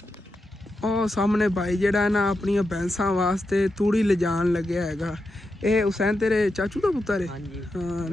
ਉਹ ਸਾਹਮਣੇ ਭਾਈ ਜਿਹੜਾ ਨਾ ਆਪਣੀਆਂ ਭੈਂਸਾਂ ਵਾਸਤੇ ਤੂੜੀ ਲਿਜਾਣ ਲੱਗਿਆ ਹੈਗਾ। ਇਹ ਹੁਸੈਨ ਤੇਰੇ ਚਾਚੂ ਦਾ ਪੁੱਤਰ ਹੈ? ਹਾਂ,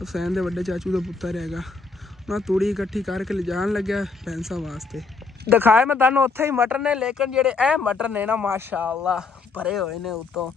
ਹੁਸੈਨ ਦੇ ਵੱਡੇ ਚਾਚੂ ਦਾ ਪੁੱਤਰ ਹੈਗਾ। ਉਹਨਾਂ ਤੂੜੀ ਇਕੱਠੀ ਕਰਕੇ ਲਿਜਾਣ ਲੱਗਿਆ ਭੈਂਸਾਂ ਵਾਸਤੇ। ਦਿਖਾਏ ਮੈਂ ਤੁਹਾਨੂੰ ਉੱਥੇ ਹੀ ਮਟਰ ਨੇ, ਲੇਕਿਨ ਜਿਹੜੇ ਇਹ ਮਟਰ ਨੇ ਨਾ ਮਾਸ਼ਾਅੱਲਾ ਭਰੇ ਹੋਏ ਨੇ ਉੱਤੋਂ,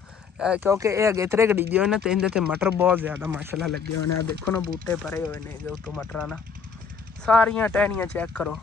ਕਿਉਂਕਿ ਇਹ ਅਗੇਤਰੇ ਗਡੀਜੇ ਹੋਏ ਨੇ ਤੇ ਇਹਦੇ ਤੇ ਮਟਰ ਬਹੁਤ ਜ਼ਿਆਦਾ ਮਾਸ਼ਾਅੱਲਾ ਲੱਗੇ ਹੋਏ ਨੇ। ਆ ਦੇਖੋ ਨਾ ਬੂਟੇ ਭਰੇ ਹੋਏ ਨੇ ਉੱਤੋਂ ਮਟਰਾਂ ਨਾਲ, ਸਾਰੀਆਂ ਟਹਿਣੀਆਂ ਚੈੱਕ ਕਰੋ।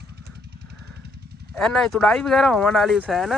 ਇਹਨਾਂ ਦੀ ਤੁੜਾਈ ਵਗੈਰਾ ਹੋਣ ਵਾਲੀ ਹੁਸੈਨ,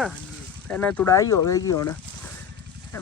ਇਹਨਾਂ ਦੀ ਤੁੜਾਈ ਹੋਵੇਗੀ ਹੁਣ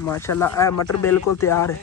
ਮਾਸ਼ਾਅੱਲਾ। ਇਹ ਮਟਰ ਬਿਲਕੁਲ ਤਿਆਰ ਹੈ।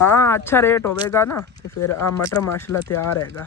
ਹਾਂ ਅੱਛਾ ਰੇਟ ਹੋਵੇਗਾ ਨਾ ਤੇ ਫਿਰ ਆ ਮਟਰ ਮਾਸ਼ਾਅੱਲਾ ਤਿਆਰ ਹੈਗਾ।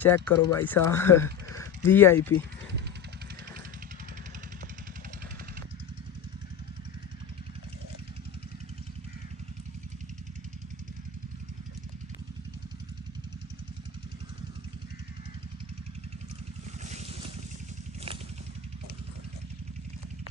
ਚੈੱਕ ਕਰੋ ਭਾਈ ਸਾਹਿਬ, VIP।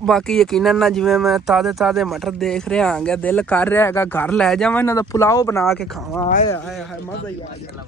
ਬਾਕੀ ਯਕੀਨਨ ਨਾ ਜਿਵੇਂ ਮੈਂ ਤਾਜ਼ੇ ਮਟਰ ਦੇਖ ਰਿਹਾ ਆਂਗਾ, ਦਿਲ ਕਰ ਰਿਹਾ ਹੈਗਾ ਘਰ ਲੈ ਜਾਵਾਂ ਇਹਨਾਂ ਦਾ ਪੁਲਾਓ ਬਣਾ ਕੇ ਖਾਵਾਂ। ਆਏ ਹਾਏ ਮਜ਼ਾ ਹੀ ਆ ਗਿਆ।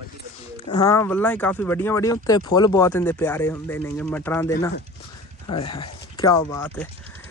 ਹਾਂ ਵੱਲਾਂ ਹੀ ਕਾਫੀ ਵੱਡੀਆਂ ਵੱਡੀਆਂ, ਉੱਤੇ ਫੁੱਲ ਬਹੁਤ ਇਹਦੇ ਪਿਆਰੇ ਹੁੰਦੇ ਨੇ ਮਟਰਾਂ ਦੇ ਨਾ। ਹਾਏ ਹਾਏ ਕਿਆ ਬਾਤ ਹੈ।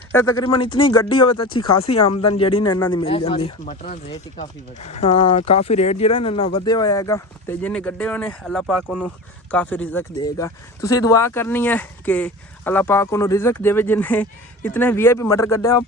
ਇਹ ਤਕਰੀਬਨ ਇਤਨੀ ਗੱਡੀ ਹੋਵੇ ਤਾਂ ਅੱਛੀ ਖਾਸੀ ਆਮਦਨ ਜਿਹੜੀ ਨੇ ਇਹਨਾਂ ਦੀ ਮਿਲ ਜਾਂਦੀ। ਮਟਰਾਂ ਦਾ ਰੇਟ ਹੀ ਕਾਫੀ ਵਧਿਆ। ਹਾਂ ਕਾਫੀ ਰੇਟ ਜਿਹੜਾ ਇਹਨਾਂ ਵਧਿਆ ਹੋਇਆ ਹੈਗਾ, ਤੇ ਜਿਹਨੇ ਗੱਡੇ ਹੋਏ ਨੇ ਅੱਲਾਹ ਪਾਕ ਉਹਨੂੰ ਕਾਫੀ ਰਿਜ਼ਕ ਦੇਗਾ। ਤੁਸੀਂ ਦੁਆ ਕਰਨੀ ਹੈ ਕਿ ਅੱਲਾਹ ਪਾਕ ਉਹਨੂੰ ਰਿਜ਼ਕ ਦੇਵੇ। ਜਿਹਨੇ ਇਤਨੇ VIP ਮਟਰ ਕੱਢਿਆ,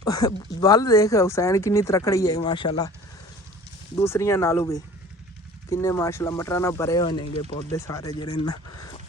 ਵੱਲ ਦੇਖ ਹੁਸੈਨ ਕਿੰਨੀ ਤਰਕੜੀ ਹੈ ਮਾਸ਼ਾਅੱਲਾ, ਦੂਸਰੀਆਂ ਨਾਲੋਂ ਵੀ ਕਿੰਨੇ ਮਾਸ਼ਾਅੱਲਾ ਮਟਰਾਂ ਨਾਲ ਭਰੇ ਹੋਏ ਨੇਗੇ ਪੌਦੇ ਸਾਰੇ ਜਿਹੜੇ ਇਹਨਾਂ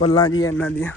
ਵੱਲਾਂ ਜੀ ਇਹਨਾਂ ਦੀਆਂ।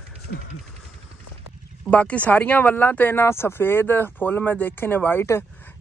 ਬਾਕੀ ਸਾਰੀਆਂ ਵੱਲਾਂ ਤੇ ਨਾ ਸਫੇਦ ਫੁੱਲ ਮੈਂ ਦੇਖੇ ਨੇ ਵਾਈਟ,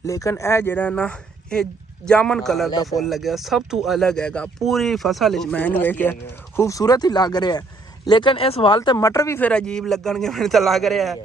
ਲੇਕਿਨ ਇਹ ਜਿਹੜਾ ਨਾ ਇਹ ਜਾਮਨ ਕਲਰ ਦਾ ਫੁੱਲ ਲੱਗਿਆ, ਸਭ ਤੋਂ ਅਲੱਗ ਹੈਗਾ ਪੂਰੀ ਫਸਲ ਵਿੱਚ। ਮੈਂ ਵੇਖਿਆ ਖੂਬਸੂਰਤ ਹੀ ਲੱਗ ਰਿਹਾ, ਲੇਕਿਨ ਇਸ ਵਾਲ ਤੇ ਮਟਰ ਵੀ ਫਿਰ ਅਜੀਬ ਲੱਗਣਗੇ ਮੈਨੂੰ ਤਾਂ ਲੱਗ ਰਿਹਾ।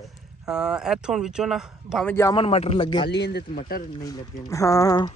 ਹਾਂ ਇੱਥੋਂ ਵਿੱਚੋਂ ਨਾ ਭਾਵੇਂ ਜਾਮਨ ਮਟਰ ਲੱਗੇ, ਖਾਲੀ ਇਹਦੇ ਤੇ ਮਟਰ ਨਹੀਂ ਲੱਗੇ। ਹਾਂ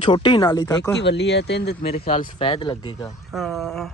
ਛੋਟੀ ਨਾਲੀ ਤੱਕ ਇੱਕ ਹੀ ਵੱਲੀ ਹੈ ਤੇ ਇਹਦੇ ਤੇ ਮੇਰੇ ਖਿਆਲ ਸਫੈਦ ਲੱਗੇਗਾ। ਹਾਂ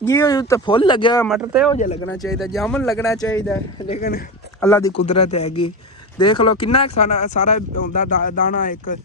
ਜੀ ਉਹ ਤਾਂ ਫੁੱਲ ਲੱਗਿਆ ਮਟਰ ਤੇ ਉਹ ਜਿਹਾ ਲੱਗਣਾ ਚਾਹੀਦਾ, ਜਾਮਨ ਲੱਗਣਾ ਚਾਹੀਦਾ, ਲੇਕਿਨ ਅੱਲਾ ਦੀ ਕੁਦਰਤ ਹੈਗੀ। ਦੇਖ ਲਓ ਕਿੰਨਾ ਸਾਰਾ ਹੁੰਦਾ ਦਾਣਾ ਇੱਕ,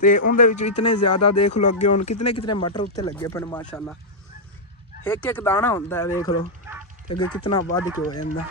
ਤੇ ਉਹਦੇ ਵਿੱਚ ਇਤਨੇ ਜ਼ਿਆਦਾ ਦੇਖ ਲਓ ਅੱਗੇ ਹੁਣ ਕਿਤਨੇ ਮਟਰ ਉੱਤੇ ਲੱਗੇ ਪਏ ਮਾਸ਼ਾਅੱਲਾ। ਇੱਕ ਦਾਣਾ ਹੁੰਦਾ ਹੈ, ਵੇਖ ਲਓ ਅੱਗੇ ਕਿਤਨਾ ਵੱਧ ਕੇ ਹੋ ਜਾਂਦਾ।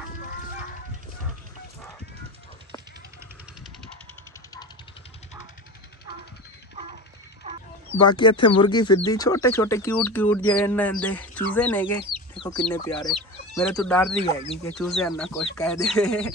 ਬਾਕੀ ਇੱਥੇ ਮੁਰਗੀ ਫਿਰਦੀ, ਛੋਟੇ ਕਿਊਟ ਜਿਹੜੇ ਇਹਦੇ ਚੂਜ਼ੇ ਨੇਗੇ, ਦੇਖੋ ਕਿੰਨੇ ਪਿਆਰੇ। ਮੇਰੇ ਤੋਂ ਡਰ ਰਹੀ ਹੈਗੀ ਕਿ ਚੂਜ਼ੇ ਨਾ ਕੁਛ ਕਹਿ ਦੇ।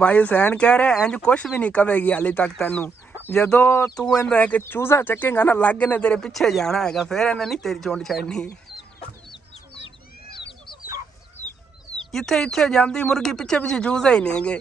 ਭਾਈ ਹੁਸੈਨ ਕਹਿ ਰਿਹਾ ਇੰਝ ਕੁਛ ਵੀ ਨਹੀਂ ਕਵੇਗੀ ਹਾਲੇ ਤੱਕ ਤੈਨੂੰ, ਜਦੋਂ ਤੂੰ ਇਹਦਾ ਇੱਕ ਚੂਜ਼ਾ ਚੱਕੇਗਾ ਨਾ ਲੱਗ ਨੇ ਤੇਰੇ ਪਿੱਛੇ ਜਾਣਾ ਹੈਗਾ, ਫਿਰ ਇਹਨੇ ਨਹੀਂ ਤੇਰੀ ਚੁੰਡ ਛੱਡਣੀ। ਜਿੱਥੇ ਜਾਂਦੀ ਮੁਰਗੀ ਪਿੱਛੇ ਚੂਜ਼ੇ ਹੀ ਨੇਗੇ।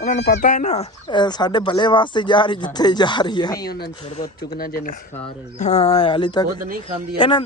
ਉਹਨਾਂ ਨੂੰ ਪਤਾ ਹੈ ਨਾ ਸਾਡੇ ਭਲੇ ਵਾਸਤੇ ਜਾ ਰਹੀ, ਜਿੱਥੇ ਜਾ ਰਹੀ ਹੈ। ਨਹੀਂ ਉਹਨਾਂ ਨੂੰ ਥੋੜਾ ਬਹੁਤ ਚੁਗਣਾ ਜਿੰਨਾ ਸਿਖਾ ਰਹੇ। ਹਾਂ ਹਾਲੇ ਤੱਕ ਖੁਦ ਨਹੀਂ ਖਾਂਦੀ ਇਹਨਾਂ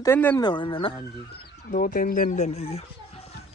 3 ਦਿਨ ਦੇ ਹੋਣੇ ਨੇ ਨਾ। ਹਾਂਜੀ 2-3 ਦਿਨ ਦੇ ਨੇਗੇ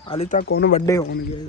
ਹਾਲੇ ਤੱਕ, ਹੁਣ ਵੱਡੇ ਹੋਣਗੇ।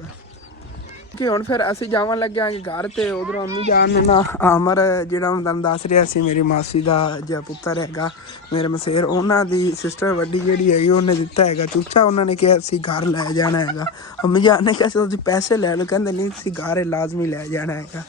ਕਿ ਹੁਣ ਫਿਰ ਅਸੀਂ ਜਾਵਣ ਲੱਗਿਆ ਘਰ, ਤੇ ਉਧਰੋਂ ਅੰਮੀ ਜਾਨ ਨੇ ਨਾ ਆਮਰ ਜਿਹੜਾ ਮੈਂ ਤੁਹਾਨੂੰ ਦੱਸ ਰਿਹਾ ਸੀ ਮੇਰੀ ਮਾਸੀ ਦਾ ਜਿਹੜਾ ਪੁੱਤਰ ਹੈਗਾ ਮੇਰੇ ਮਸੇਰ, ਉਹਨਾਂ ਦੀ ਸਿਸਟਰ ਵੱਡੀ ਜਿਹੜੀ ਹੈਗੀ ਉਹਨੇ ਦਿੱਤਾ ਹੈਗਾ ਚੂਚਾ। ਉਹਨਾਂ ਨੇ ਕਿਹਾ ਅਸੀਂ ਘਰ ਲੈ ਜਾਣਾ ਹੈਗਾ। ਅੰਮੀ ਜਾਨ ਨੇ ਕਿਹਾ ਤੁਸੀਂ ਪੈਸੇ ਲੈ ਲਓ, ਕਹਿੰਦੇ ਨਹੀਂ ਤੁਸੀਂ ਘਰ ਲਾਜ਼ਮੀ ਲੈ ਜਾਣਾ ਹੈਗਾ।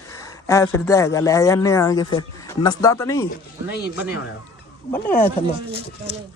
ਇਹ ਫਿਰਦਾ ਹੈਗਾ, ਲੈ ਜਾਂਦੇ ਆਂਗੇ। ਫਿਰ ਨਸਦਾ ਤਾਂ ਨਹੀਂ ਬਣਿਆ ਹੋਇਆ ਥੱਲੇ।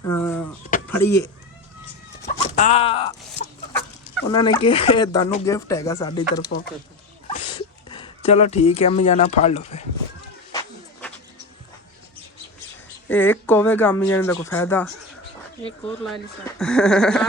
ਹਾਂ ਫੜੀਏ ਆ, ਉਹਨਾਂ ਨੇ ਕਿਹਾ ਇਹ ਤੁਹਾਨੂੰ ਗਿਫਟ ਹੈਗਾ ਸਾਡੀ ਤਰਫੋਂ। ਚਲੋ ਠੀਕ ਹੈ ਅੰਮੀ ਜਾਨਾ ਫੜ ਲਓ। ਫਿਰ ਇਹ ਇੱਕ ਹੋਵੇਗਾ ਅੰਮੀ ਜਾਨ ਦਾ ਕੋਈ ਫਾਇਦਾ। एक और ला ली सा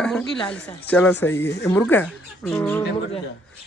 मुर्गी ला ली सा। चलो सही है। ਇਹ ਮੁਰਗਾ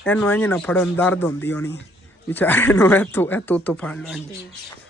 ਇਹਨੂੰ ਇੰਝ ਨਾ ਫੜਨ ਦਰਦ ਹੁੰਦੀ ਹੋਣੀ ਵਿਚਾਰੇ ਨੂੰ। ਇਹ ਤੂੰ ਫੜ ਲੈ।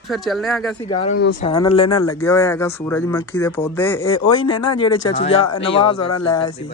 ਫਿਰ ਚੱਲਨੇ ਆ ਕਿ ਅਸੀਂ ਘਰ ਹੁਸੈਨ ਅੱਲੇ ਨਾਲ ਲੱਗੇ ਹੋਏ ਹੈਗਾ ਸੂਰਜਮੁਖੀ ਦੇ ਪੌਦੇ। ਇਹ ਉਹੀ ਨੇ ਨਾ ਜਿਹੜੇ ਚਾਚੂ ਨਵਾਜ਼ ਹੋਰਾਂ ਲਾਇਆ ਸੀ।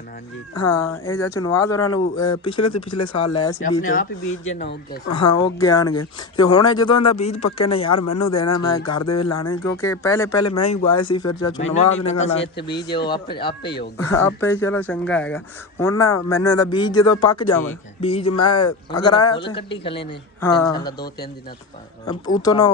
ਹਾਂ ਇਹ ਚਾਚੂ ਨਵਾਜ਼ ਹੋਰਾਂ ਨੂੰ ਪਿਛਲੇ ਤੋਂ ਪਿਛਲੇ ਸਾਲ ਲਾਇਆ ਸੀ ਬੀਜ। ਆਪ ਹੀ ਬੀਜ ਜੇ ਨਾ ਉੱਗ ਗਿਆ ਸੀ। ਹਾਂ ਉੱਗ ਆਣਗੇ ਤੇ ਹੁਣ ਜਦੋਂ ਇਹਦਾ ਬੀਜ ਪੱਕੇ ਨੇ ਯਾਰ ਮੈਨੂੰ ਦੇਣਾ, ਮੈਂ ਘਰ ਦੇ ਵਿੱਚ ਲਾਣੇ ਕਿਉਂਕਿ ਪਹਿਲੇ ਮੈਂ ਹੀ ਉਗਾਏ ਸੀ। ਫਿਰ ਚਾਚੂ ਨਵਾਜ਼ ਨੇ ਲਾਇਆ ਇੱਥੇ ਬੀਜ ਉਹ ਆਪੇ ਹੀ ਹੋਊਗਾ। ਆਪੇ ਚਲੋ ਚੰਗਾ ਹੈਗਾ। ਹੁਣ ਨਾ ਮੈਨੂੰ ਇਹਦਾ ਬੀਜ ਜਦੋਂ ਪੱਕ ਜਾਵੇ ਬੀਜ ਮੈਂ ਅਗਰ ਆਇਆ ਫੁੱਲ ਕੱਢੀ ਖਲੇ ਨੇ ਹਾਂ ਇਨਸ਼ਾਅੱਲਾ 2-3 ਦਿਨਾਂ ਤੱਕ ਉਤੋਂ ਨਾ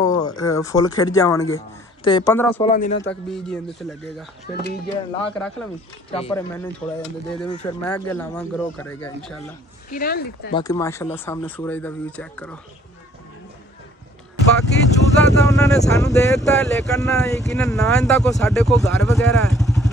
ਫੁੱਲ ਖਿੜ ਜਾਣਗੇ ਤੇ 15-16 ਦਿਨਾਂ ਤੱਕ ਬੀਜ ਇਹਦੇ ਤੇ ਲੱਗੇਗਾ। ਫਿਰ ਬੀਜ ਲਾ ਕੇ ਰੱਖ ਲਵਾਂ ਚਾਪਰ ਮੈਨੂੰ ਥੋੜਾ ਜਿਹਾ ਦੇ ਦੇਵੇ, ਫਿਰ ਮੈਂ ਅੱਗੇ ਲਾਵਾਂ ਗਰੋ ਕਰੇਗਾ ਇਨਸ਼ਾਅੱਲਾ। ਬਾਕੀ ਮਾਸ਼ਾਅੱਲਾ ਸਾਹਮਣੇ ਸੂਰਜ ਦਾ व्यू ਚੈੱਕ ਕਰੋ। ਬਾਕੀ ਚੂਜ਼ਾ ਤਾਂ ਉਹਨਾਂ ਨੇ ਸਾਨੂੰ ਦੇ ਦਿੱਤਾ ਲੇਕਿਨ ਯਕੀਨ ਨਾ ਇਹਦਾ ਕੋਈ ਸਾਡੇ ਕੋਲ ਘਰ ਵਗੈਰਾ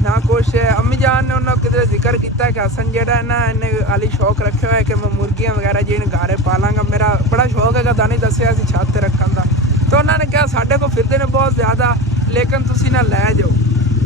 ਨਾ ਕੁਛ। ਅੰਮੀ ਜਾਨ ਨੇ ਉਹਨਾਂ ਕਿਤੇ ਜ਼ਿਕਰ ਕੀਤਾ ਕਿ ਹਸਨ ਜਿਹੜਾ ਹੈ ਨਾ ਇਹਨੇ ਆਲੀ ਸ਼ੌਕ ਰੱਖਿਆ ਹੋਇਆ ਕਿ ਮੈਂ ਮੁਰਗੀਆਂ ਵਗੈਰਾ ਜਿਹਨ ਘਰੇ ਪਾਲਾਂਗਾ। ਮੇਰਾ ਬੜਾ ਸ਼ੌਕ ਹੈਗਾ, ਦਾਨੀ ਦੱਸਿਆ ਸੀ ਛੱਤ ਤੇ ਰੱਖਣ ਦਾ। ਤਾਂ ਉਹਨਾਂ ਨੇ ਕਿਹਾ ਸਾਡੇ ਕੋਲ ਫਿਰਦੇ ਨੇ ਬਹੁਤ ਜ਼ਿਆਦਾ ਲੇਕਿਨ ਤੁਸੀਂ ਨਾ ਲੈ ਜਾਓ।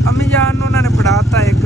ਅੰਮੀ ਜਾਨ ਨੂੰ ਉਹਨਾਂ ਨੇ ਫੜਾਤਾ ਇੱਕ।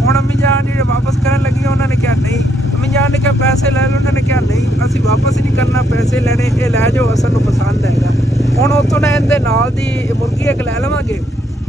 ਹੁਣ ਅੰਮੀ ਜਾਨ ਜਿਹੜੇ ਵਾਪਸ ਕਰਨ ਲੱਗੀ ਉਹਨਾਂ ਨੇ ਕਿਹਾ ਨਹੀਂ। ਅੰਮੀ ਜਾਨ ਨੇ ਕਿਹਾ ਪੈਸੇ ਲੈ ਲਓ, ਉਹਨਾਂ ਨੇ ਕਿਹਾ ਨਹੀਂ ਅਸੀਂ ਵਾਪਸ ਨਹੀਂ ਕਰਨਾ, ਪੈਸੇ ਲੈਣੇ ਇਹ ਲੈ ਜਾਓ, ਹਸਨ ਨੂੰ ਪਸੰਦ ਹੈਗਾ। ਹੁਣ ਉੱਥੋਂ ਨਾ ਇਹਦੇ ਨਾਲ ਦੀ ਮੁਰਗੀ ਇੱਕ ਲੈ ਲਵਾਂਗੇ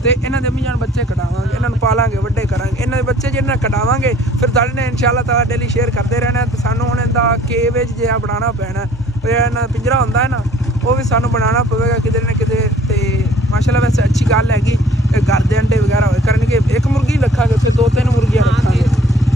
ਤੇ ਇਹਨਾਂ ਦੇ ਅੰਮੀ ਜਾਨ ਬੱਚੇ ਕਢਾਵਾਂਗੇ, ਇਹਨਾਂ ਨੂੰ ਪਾਲਾਂਗੇ, ਵੱਡੇ ਕਰਾਂਗੇ। ਇਹਨਾਂ ਦੇ ਬੱਚੇ ਜਿਹਨਾਂ ਕਢਾਵਾਂਗੇ ਫਿਰ ਤੁਹਾਡੇ ਨੇ ਇਨਸ਼ਾਅੱਲਾ ਤਾਲਾ ਡੇਲੀ ਸ਼ੇਅਰ ਕਰਦੇ ਰਹਿਣਾ। ਤੇ ਸਾਨੂੰ ਹੁਣ ਇਹਦਾ ਕੇਵੇਜ ਜਿਹਾ ਬਣਾਉਣਾ ਪੈਣਾ। ਇਹਨਾਂ ਦਾ ਪਿੰਜਰਾ ਹੁੰਦਾ ਹੈ ਨਾ ਉਹ ਵੀ ਸਾਨੂੰ ਬਣਾਉਣਾ ਪਵੇਗਾ ਕਿਤੇ ਨਾ ਕਿਤੇ। ਤੇ ਮਾਸ਼ਾਅੱਲਾ ਵੈਸੇ ਅੱਛੀ ਗੱਲ ਹੈਗੀ ਘਰ ਦੇ ਅੰਡੇ ਵਗੈਰਾ ਹੋਏ ਕਰਨਗੇ। ਇੱਕ ਮੁਰਗੀ ਰੱਖਾਂਗੇ ਉੱਥੇ 2-3 ਮੁਰਗੀਆਂ ਰੱਖਾਂਗੇ।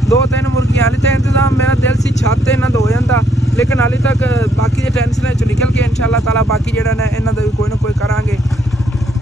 2-3 ਮੁਰਗੀਆਂ ਹਾਲੇ ਤਾਂ ਇੰਤਜ਼ਾਮ ਮੇਰਾ ਦਿਲ ਸੀ ਛੱਤ ਤੇ ਇਹਨਾਂ ਦਾ ਹੋ ਜਾਂਦਾ ਲੇਕਿਨ ਹਾਲੇ ਤੱਕ ਬਾਕੀ ਦੇ ਟੈਨਸ਼ਨਾਂ 'ਚੋਂ ਨਿਕਲ ਕੇ ਇਨਸ਼ਾਅੱਲਾ ਤਾਲਾ ਬਾਕੀ ਜਿਹੜਾ ਨੇ ਇਹਨਾਂ ਦਾ ਵੀ ਕੋਈ ਨਾ ਕੋਈ ਕਰਾਂਗੇ।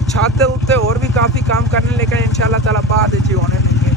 ਛੱਤ ਦੇ ਉੱਤੇ ਹੋਰ ਵੀ ਕਾਫੀ ਕੰਮ ਕਰਨੇ ਲੇਕਿਨ ਇਨਸ਼ਾਅੱਲਾ ਤਾਲਾ ਬਾਅਦ ਵਿੱਚ ਹੀ ਹੋਣੇ ਨੇਗੇ।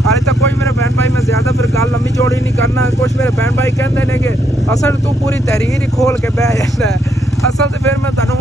ਹਾਲੇ तक कोई मेरे बहन भाई मैं ज़्यादा फिर गल लम्बी चौड़ी नहीं करना। कुछ मेरे बहन भाई कहते हैं कि असल तू पूरी तहरीर ही खोल के बह जाता है। असल तो फिर मैं तैनू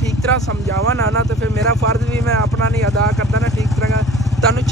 ठीक तरह समझावा ना तो फिर मेरा फ़र्ज भी मैं अपना नहीं अदा करता ना ठीक तरह तैनू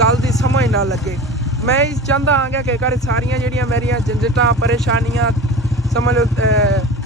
गल की समझ ना लगे। मैं चाहता हाँ कि घर सारिया जिहड़ियां मेरियां झंझटां परेशानियां समझ लो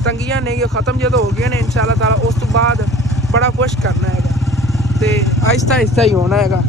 तंगियां ने ख़त्म जो हो गई ने इंशाअल्लाह ताला उस तो बाद बड़ा कुछ करना है तो आहिस्ता आहिस्ता ही होना है।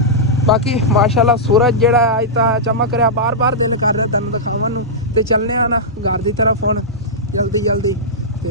बाकी माशाअल्लाह सूरज ਜਿਹੜਾ ਅੱਜ ਤਾਂ ਚਮਕ ਰਿਹਾ ਬਾਰ-ਬਾਰ ਦਿਲ ਕਰ ਰਿਹਾ ਤੁਹਾਨੂੰ ਦਿਖਾਉਣ ਨੂੰ। ਤੇ ਚੱਲਨੇ ਆ ਨਾ ਘਰ ਦੀ ਤਰਫ ਹੁਣ ਜਲਦੀ ਤੇ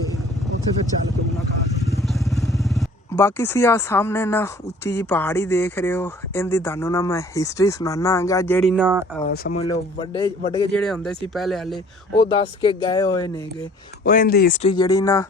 ਉੱਥੇ ਫਿਰ ਚੱਲ ਕੇ ਮੁਲਾਕਾਤ। ਬਾਕੀ ਸੀ ਆ ਸਾਹਮਣੇ ਨਾ ਉੱਚੀ ਜੀ ਪਹਾੜੀ ਦੇਖ ਰਹੇ ਹੋ। ਇਹਦੀ ਤੁਹਾਨੂੰ ਨਾ ਮੈਂ ਹਿਸਟਰੀ ਸੁਣਾਉਣਾ ਹੈਗਾ ਜਿਹੜੀ ਨਾ ਸਮਝ ਲਓ ਵੱਡੇ ਜਿਹੜੇ ਹੁੰਦੇ ਸੀ ਪਹਿਲੇ ਵਾਲੇ ਉਹ ਦੱਸ ਕੇ ਗਏ ਹੋਏ ਨੇਗੇ। ਉਹ ਇਹਦੀ ਹਿਸਟਰੀ ਜਿਹੜੀ ਨਾ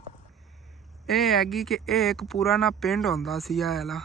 ਇਹ ਹੈਗੀ ਕਿ ਇਹ ਇੱਕ ਪੂਰਾ ਨਾ ਪਿੰਡ ਹੁੰਦਾ ਸੀ ਆ ਵਾਲਾ।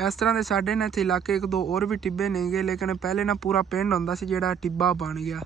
ਇਸ ਤਰ੍ਹਾਂ ਦੇ ਸਾਡੇ ਨੇ ਇੱਥੇ ਇਲਾਕੇ 1-2 ਹੋਰ ਵੀ ਟਿੱਬੇ ਨਹੀਂ ਗਏ ਲੇਕਿਨ ਪਹਿਲੇ ਨਾ ਪੂਰਾ ਪਿੰਡ ਹੁੰਦਾ ਸੀ ਜਿਹੜਾ ਟਿੱਬਾ ਬਣ ਗਿਆ।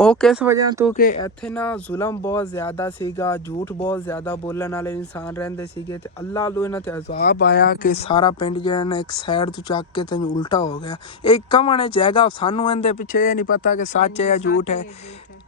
ਉਹ ਕਿਸ ਵਜ੍ਹਾ ਤੋਂ ਕਿ ਇੱਥੇ ਨਾ ਜ਼ੁਲਮ ਬਹੁਤ ਜ਼ਿਆਦਾ ਸੀਗਾ, ਝੂਠ ਬਹੁਤ ਜ਼ਿਆਦਾ ਬੋਲਣ ਵਾਲੇ ਇਨਸਾਨ ਰਹਿੰਦੇ ਸੀਗੇ ਤੇ ਅੱਲਾਹ ਵੱਲੋਂ ਇਹਨਾਂ ਤੇ ਅਜ਼ਾਬ ਆਇਆ ਕਿ ਸਾਰਾ ਪਿੰਡ ਜਿਹੜਾ ਨਾ ਇੱਕ ਸਾਈਡ ਤੋਂ ਚੱਕ ਕੇ ਤੈਨੂੰ ਉਲਟਾ ਹੋ ਗਿਆ। ਇਹ ਕਮਾਣੇ 'ਚ ਹੈਗਾ ਸਾਨੂੰ ਇਹਦੇ ਪਿੱਛੇ ਇਹ ਨਹੀਂ ਪਤਾ ਕਿ ਸੱਚ ਹੈ ਜਾਂ ਝੂਠ ਹੈ।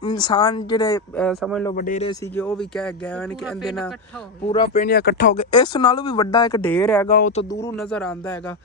ਇਨਸਾਨ ਜਿਹੜੇ ਸਮਝ ਲਓ ਵਡੇਰੇ ਸੀਗੇ ਉਹ ਵੀ ਕਹਿ ਗਏ ਹਨ ਕਿ ਇਹਦੇ ਨਾਲ ਪੂਰਾ ਪਿੰਡ ਇਕੱਠਾ ਹੋ ਗਿਆ। ਇਸ ਨਾਲੋਂ ਵੀ ਵੱਡਾ ਇੱਕ ਢੇਰ ਹੈਗਾ ਉਹ ਤਾਂ ਦੂਰੋਂ ਨਜ਼ਰ ਆਉਂਦਾ ਹੈਗਾ।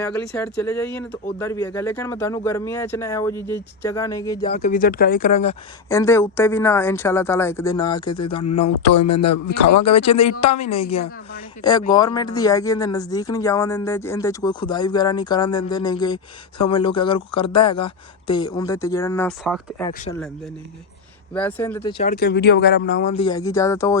ਅਗਲੀ ਸਾਈਡ ਚਲੇ ਜਾਈਏ ਨਾ ਤਾਂ ਉੱਧਰ ਵੀ ਹੈਗਾ ਲੇਕਿਨ ਮੈਂ ਤੁਹਾਨੂੰ ਗਰਮੀਆਂ 'ਚ ਨਾ ਇਹੋ ਜਿਹੀ ਜਗ੍ਹਾ ਨਹੀਂ ਗਈ ਜਾ ਕੇ ਵਿਜ਼ਿਟ ਕਰਾਂਗਾ। ਇਹਦੇ ਉੱਤੇ ਵੀ ਨਾ ਇਨਸ਼ਾਅੱਲਾ ਤਾਲਾ ਇੱਕ ਦਿਨ ਆ ਕੇ ਤੇ ਤੁਹਾਨੂੰ ਨਾ ਉੱਤੋਂ ਮੈਂ ਵਿਖਾਵਾਂਗਾ। ਵਿੱਚ ਇਹਦੇ ਇੱਟਾਂ ਵੀ ਨਹੀਂ ਗਈਆਂ। ਇਹ ਗੌਰਮੈਂਟ ਦੀ ਹੈਗੀ ਇਹਦੇ ਨਜ਼ਦੀਕ ਨਹੀਂ ਜਾਵਣ ਦਿੰਦੇ। ਇਹਦੇ 'ਚ ਕੋਈ ਖੁਦਾਈ ਵਗੈਰਾ ਨਹੀਂ ਕਰਨ ਦਿੰਦੇ ਨੇਗੇ। ਸਮਝ ਲਓ ਕਿ ਅਗਰ ਕੋਈ ਕਰਦਾ ਹੈਗਾ ਤੇ ਉਹਦੇ ਤੇ ਜਿਹੜਾ ਨਾ ਸਖਤ ਐਕਸ਼ਨ ਲੈਂਦੇ ਨੇਗੇ। ਵੈਸੇ ਇਹਦੇ 'ਤੇ ਚੜ੍ਹ ਕੇ ਵੀਡੀਓ ਵਗੈਰਾ ਬਣਾਉਣ ਦੀ ਹੈਗੀ ਜ਼ਿਆਦਾਤਰ। ਉਹ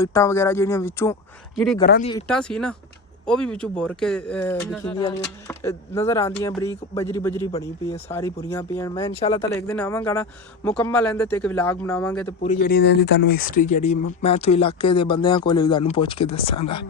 ਇੱਟਾਂ ਵਗੈਰਾ ਜਿਹੜੀਆਂ ਵਿੱਚੋਂ ਜਿਹੜੀ ਘਰਾਂ ਦੀ ਇੱਟਾਂ ਸੀ ਨਾ ਉਹ ਵੀ ਵਿੱਚੋਂ ਬੋਰ ਕੇ ਦਿਖੀਆਂ ਨਜ਼ਰ ਆਉਂਦੀਆਂ। ਬਰੀਕ ਬਜਰੀ ਬਣੀ ਪਈ ਹੈ ਸਾਰੀ ਪੁਰੀਆਂ ਪਈਆਂ। ਮੈਂ ਇਨਸ਼ਾਅੱਲਾ ਤਾਲਾ ਇੱਕ ਦਿਨ ਆਵਾਂਗਾ ਨਾ ਮੁਕੰਮਲ ਇਹਦੇ 'ਤੇ ਇੱਕ ਵਲੌਗ ਬਣਾਵਾਂਗੇ ਤੇ ਪੂਰੀ ਜਿਹੜੀ ਇਹਦੀ ਤੁਹਾਨੂੰ ਹਿਸਟਰੀ ਜਿਹੜੀ ਮੈਂ ਇੱਥੋਂ ਇਲਾਕੇ ਦੇ ਬੰਦਿਆਂ ਕੋਲ ਤੁਹਾਨੂੰ ਪੁੱਛ ਕੇ ਦੱਸਾਂਗਾ।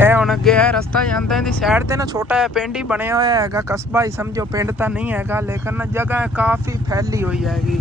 ਇਹ ਹੁਣ ਅੱਗੇ ਇਹ ਰਸਤਾ ਜਾਂਦਾ ਇਹਦੀ ਸਾਈਡ ਤੇ ਨਾ ਛੋਟਾ ਜਿਹਾ ਪਿੰਡ ਹੀ ਬਣਿਆ ਹੋਇਆ ਹੈਗਾ। ਕਸਬਾ ਹੀ ਸਮਝੋ, ਪਿੰਡ ਤਾਂ ਨਹੀਂ ਹੈਗਾ ਲੇਕਿਨ ਜਗ੍ਹਾ ਕਾਫੀ ਫੈਲੀ ਹੋਈ ਹੈਗੀ।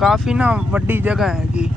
ਕਾਫੀ ਨਾ ਵੱਡੀ ਜਗ੍ਹਾ ਹੈਗੀ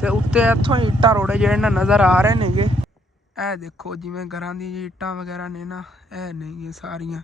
ਤੇ ਉੱਤੇ ਇੱਥੋਂ ਹੀ ਇੱਟਾਂ ਰੋੜੇ ਜਿਹੜੇ ਨਾ ਨਜ਼ਰ ਆ ਰਹੇ ਨੇਗੇ। ਇਹ ਦੇਖੋ ਜਿਵੇਂ ਘਰਾਂ ਦੀ ਇੱਟਾਂ ਵਗੈਰਾ ਨੇ ਨਾ ਇਹ ਨੇਗੀਆਂ ਸਾਰੀਆਂ।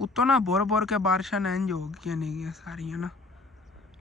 ਉੱਤੋਂ ਨਾ ਬੁਰ ਕੇ ਬਾਰਿਸ਼ਾਂ ਨਾ ਇੰਝ ਹੋ ਗਈਆਂ ਨੇਗੀਆਂ ਸਾਰੀਆਂ ਨਾ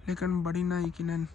ਲੇਕਿਨ ਬੜੀ ਨਾ ਯਕੀਨਨ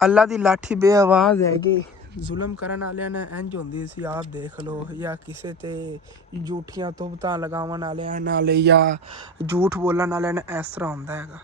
ਅੱਲਾ ਦੀ ਲਾਠੀ ਬੇਆਵਾਜ਼ ਹੈਗੀ। ਜ਼ੁਲਮ ਕਰਨ ਵਾਲਿਆਂ ਨੇ ਇੰਝ ਹੁੰਦੀ ਸੀ ਆਪ ਦੇਖ ਲਓ ਜਾਂ ਕਿਸੇ ਤੇ ਝੂਠੀਆਂ ਤੁਹਮਤਾਂ ਲਗਾਉਣ ਵਾਲਿਆਂ ਨਾਲ ਜਾਂ ਝੂਠ ਬੋਲਣ ਵਾਲਿਆਂ ਨੇ ਇਸ ਤਰ੍ਹਾਂ ਹੁੰਦਾ ਹੈਗਾ।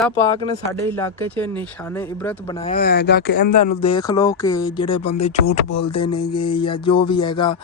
ਅੱਲਾਹ ਪਾਕ ਨੇ ਸਾਡੇ ਇਲਾਕੇ 'ਚ ਨਿਸ਼ਾਨੇ ਇਬਰਤ ਬਣਾਇਆ ਹੋਇਆ ਹੈਗਾ ਕਿ ਇਹਨਾਂ ਨੂੰ ਦੇਖ ਲਓ ਕਿ ਜਿਹੜੇ ਬੰਦੇ ਝੂਠ ਬੋਲਦੇ ਨੇਗੇ ਜਾਂ ਜੋ ਵੀ ਹੈਗਾ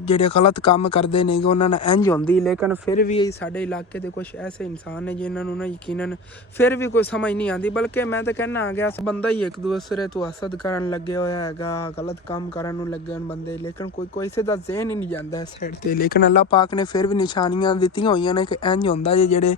ਜਿਹੜੇ ਗਲਤ ਕੰਮ ਕਰਦੇ ਨੇਗੇ ਉਹਨਾਂ ਨਾਲ ਇੰਝ ਹੁੰਦੀ। ਲੇਕਿਨ ਫਿਰ ਵੀ ਸਾਡੇ ਇਲਾਕੇ ਦੇ ਕੁਝ ਐਸੇ ਇਨਸਾਨ ਨੇ ਜਿਨ੍ਹਾਂ ਨੂੰ ਨਾ ਯਕੀਨਨ ਫਿਰ ਵੀ ਕੋਈ ਸਮਝ ਨਹੀਂ ਆਉਂਦੀ। ਬਲਕਿ ਮੈਂ ਤਾਂ ਕਹਿਣਾ ਆ ਗਿਆ ਬੰਦਾ ਹੀ ਇੱਕ ਦੂਸਰੇ ਤੋਂ ਹਸਦ ਕਰਨ ਲੱਗਿਆ ਹੋਇਆ ਹੈਗਾ, ਗਲਤ ਕੰਮ ਕਰਨ ਨੂੰ ਲੱਗੇ ਹਨ ਬੰਦੇ। ਲੇਕਿਨ ਕੋਈ ਕਿਸੇ ਦਾ ਜ਼ਹਿਨ ਹੀ ਨਹੀਂ ਜਾਂਦਾ ਇਸ ਸਾਈਡ 'ਤੇ। ਲੇਕਿਨ ਅੱਲਾਹ ਪਾਕ ਨੇ ਫਿਰ ਵੀ ਨਿਸ਼ਾਨੀਆਂ ਦਿੱਤੀਆਂ ਹੋਈਆਂ ਨੇ ਕਿ ਇੰਝ ਹੁੰਦਾ ਜੇ ਜਿਹੜੇ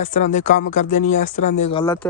ਇਸ ਤਰ੍ਹਾਂ ਦੇ ਕੰਮ ਕਰਦੇ ਨਹੀਂ, ਇਸ ਤਰ੍ਹਾਂ ਦੇ ਗਲਤ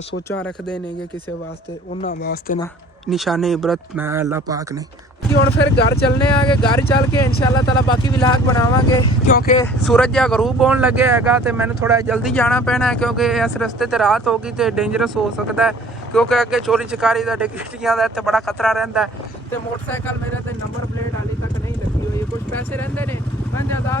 ਸੋਚਾਂ ਰੱਖਦੇ ਨੇਗੇ ਕਿਸੇ ਵਾਸਤੇ, ਉਹਨਾਂ ਵਾਸਤੇ ਨਾ ਨਿਸ਼ਾਨੇ ਇਬਰਤ ਬਣਾਇਆ ਅੱਲਾਹ ਪਾਕ ਨੇ। ਕਿ ਹੁਣ ਫਿਰ ਘਰ ਚੱਲਨੇ ਆਗੇ, ਘਰ ਚੱਲ ਕੇ ਇਨਸ਼ਾਅੱਲਾ ਤਾਲਾ ਬਾਕੀ ਵਿਲਾਗ ਬਣਾਵਾਂਗੇ ਕਿਉਂਕਿ ਸੂਰਜ ਜਾਂ ਗਰੂਬ ਹੋਣ ਲੱਗਿਆ ਹੈਗਾ ਤੇ ਮੈਨੂੰ ਥੋੜਾ ਜਲਦੀ ਜਾਣਾ ਪੈਣਾ ਹੈ ਕਿਉਂਕਿ ਇਸ ਰਸਤੇ ਤੇ ਰਾਤ ਹੋ ਗਈ ਤੇ ਡੇਂਜਰਸ ਹੋ ਸਕਦਾ ਕਿਉਂਕਿ ਅੱਗੇ ਚੋਰੀ ਚਕਾਰੀ ਦਾ ਟਿਕਟੀਆਂ ਦਾ ਇੱਥੇ ਬੜਾ ਖਤਰਾ ਰਹਿੰਦਾ ਤੇ ਮੋਟਰਸਾਈਕਲ ਮੇਰੇ ਤੇ ਨੰਬਰ ਪਲੇਟ ਹਾਲੇ ਤੱਕ ਨਹੀਂ ਲੱਗੀ ਹੋਈ। ਕੁਝ ਪੈਸੇ ਰਹਿੰਦੇ ਨੇ ਮੈਂ ਅਦਾ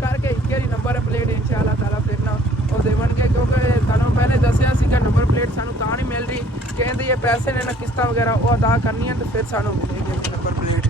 ਕਰਕੇ ਜਿਹੜੀ ਨੰਬਰ ਪਲੇਟ ਇਨਸ਼ਾਅੱਲਾ ਤਾਲਾ ਫਿਰ ਨਾ ਉਹ ਦੇਵਣਗੇ ਕਿਉਂਕਿ ਤੁਹਾਨੂੰ ਪਹਿਲੇ ਦੱਸਿਆ ਸੀ ਕਿ ਨੰਬਰ ਪਲੇਟ ਸਾਨੂੰ ਤਾਂ ਨਹੀਂ ਮਿਲ ਰਹੀ, ਕਹਿੰਦੇ ਇਹ ਪੈਸੇ ਨੇ ਨਾ ਕਿਸ਼ਤਾਂ ਵਗੈਰਾ ਉਹ ਅਦਾ ਕਰਨੀਆਂ ਤੇ ਫਿਰ ਸਾਨੂੰ ਮਿਲੇਗੀ ਨੰਬਰ ਪਲੇਟ।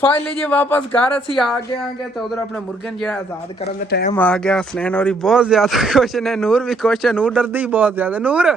ਫਾਈਨਲੀ ਜੀ ਵਾਪਸ ਘਰ ਅਸੀਂ ਆ ਗਏ ਤੇ ਉਧਰ ਆਪਣੇ ਮੁਰਗੇ ਨੂੰ ਜਿਹੜਾ ਆਜ਼ਾਦ ਕਰਨ ਦਾ ਟਾਈਮ ਆ ਗਿਆ। ਹਸਨੈਨ ਹੋਰੀ ਬਹੁਤ ਜ਼ਿਆਦਾ ਖੁਸ਼ ਨੇ, ਨੂਰ ਵੀ ਖੁਸ਼ ਹੈ, ਨੂਰ ਡਰਦੀ ਬਹੁਤ ਜ਼ਿਆਦਾ। ਨੂਰ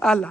ਅੱਲਾ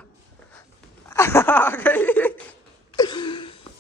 ਆ ਗਈ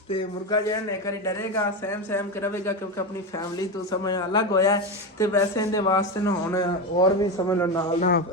ਤੇ ਮੁਰਗਾ ਜਿਹੜਾ ਨੇ ਕਰੀ ਡਰੇਗਾ, ਸਹਿਮ ਕੇ ਰਹੇਗਾ ਕਿਉਂਕਿ ਆਪਣੀ ਫੈਮਿਲੀ ਤੋਂ ਸਮਝ ਅਲੱਗ ਹੋਇਆ ਤੇ ਵੈਸੇ ਇਹਦੇ ਵਾਸਤੇ ਨਾ ਹੁਣ ਹੋਰ ਵੀ ਸਮਝ ਲਓ ਨਾਲ ਨਾ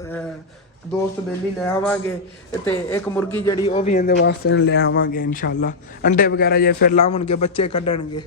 ਦੋਸਤ ਬੇਲੀ ਲੈ ਆਵਾਂਗੇ ਤੇ ਇੱਕ ਮੁਰਗੀ ਜਿਹੜੀ ਉਹ ਵੀ ਇਹਦੇ ਵਾਸਤੇ ਲੈ ਆਵਾਂਗੇ ਇਨਸ਼ਾਅੱਲਾ। ਅੰਡੇ ਵਗੈਰਾ ਜੇ ਫਿਰ ਲਾਉਣਗੇ ਬੱਚੇ ਕੱਢਣਗੇ।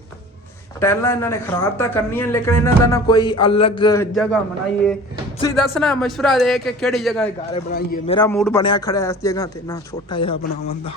ਟੈਲਾਂ ਇਹਨਾਂ ਨੇ ਖਰਾਬ ਤਾਂ ਕਰਨੀਆਂ ਲੇਕਿਨ ਇਹਨਾਂ ਦਾ ਨਾ ਕੋਈ ਅਲੱਗ ਜਗ੍ਹਾ ਬਣਾਈਏ। ਤੁਸੀਂ ਦੱਸਣਾ ਮਸ਼ਵਰਾ ਦੇ ਕਿ ਕਿਹੜੀ ਜਗ੍ਹਾ ਘਰ ਬਣਾਈਏ। ਮੇਰਾ ਮੂਡ ਬਣਿਆ ਖੜਾ ਇਸ ਜਗ੍ਹਾ ਤੇ ਨਾ ਛੋਟਾ ਜਿਹਾ ਬਣਾਉਣ ਦਾ,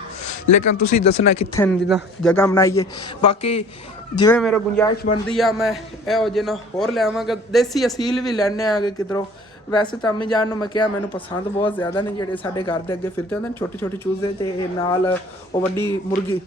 ਲੇਕਿਨ ਤੁਸੀਂ ਦੱਸਣਾ ਕਿੱਥੇ ਜਿੱਦਾਂ ਜਗ੍ਹਾ ਬਣਾਈਏ। ਬਾਕੀ ਜਿਵੇਂ ਮੇਰੇ ਗੁੰਜਾਇਸ਼ ਬਣਦੀ ਆ ਮੈਂ ਇਹੋ ਜਿਹੇ ਨਾ ਹੋਰ ਲੈ ਆਵਾਂਗਾ। ਦੇਸੀ ਅਸੀਲ ਵੀ ਲੈਣੇ ਆਗੇ ਕਿਧਰੋਂ। ਵੈਸੇ ਤਾਂ ਅੰਮੀ ਜਾਨ ਨੂੰ ਮੈਂ ਕਿਹਾ ਮੈਨੂੰ ਪਸੰਦ ਬਹੁਤ ਜ਼ਿਆਦਾ ਨੇ ਜਿਹੜੇ ਸਾਡੇ ਘਰ ਦੇ ਅੱਗੇ ਫਿਰਦੇ ਹੁੰਦੇ ਨੇ ਛੋਟੇ ਛੋਟੇ ਚੂਜ਼ੇ ਤੇ ਨਾਲ ਉਹ ਵੱਡੀ ਮੁਰਗੀ।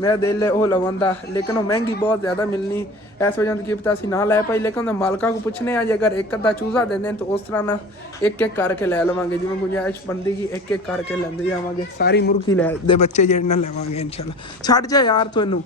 ਮੇਰਾ ਦਿਲ ਹੈ ਉਹ ਲਵਣ ਦਾ ਲੇਕਿਨ ਉਹ ਮਹਿੰਗੀ ਬਹੁਤ ਜ਼ਿਆਦਾ ਮਿਲਣੀ ਇਸ ਵਜ੍ਹਾ ਤੋਂ ਕੀ ਪਤਾ ਅਸੀਂ ਨਾ ਲੈ ਪਾਈ। ਲੇਕਿਨ ਉਹਦੇ ਮਾਲਕਾਂ ਕੋ ਪੁੱਛਣੇ ਆ ਜੇ ਅਗਰ ਇੱਕ ਅੱਧਾ ਚੂਜ਼ਾ ਦਿੰਦੇ ਨੇ ਤਾਂ ਉਸ ਤਰ੍ਹਾਂ ਨਾ ਇੱਕ ਕਰਕੇ ਲੈ ਲਵਾਂਗੇ। ਜਿਵੇਂ ਗੁੰਜਾਇਸ਼ ਬਣਦੀ ਕਿ ਇੱਕ ਕਰਕੇ ਲੈਂਦੇ ਜਾਵਾਂਗੇ। ਸਾਰੀ ਮੁਰਗੀ ਲੈ ਦੇ ਬੱਚੇ ਜਿਹੜੇ ਨਾਲ ਲੈਵਾਂਗੇ ਇਨਸ਼ਾਅੱਲਾ। ਛੱਡ ਜਾ ਯਾਰ ਤੂੰ ਇਹਨੂੰ,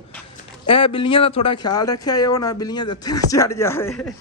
ਇਹ ਬਿੱਲੀਆਂ ਦਾ ਥੋੜਾ ਖਿਆਲ ਰੱਖਿਆ ਉਹ ਨਾ ਬਿੱਲੀਆਂ ਦੇ ਉੱਤੇ ਚੜ ਜਾਵੇ।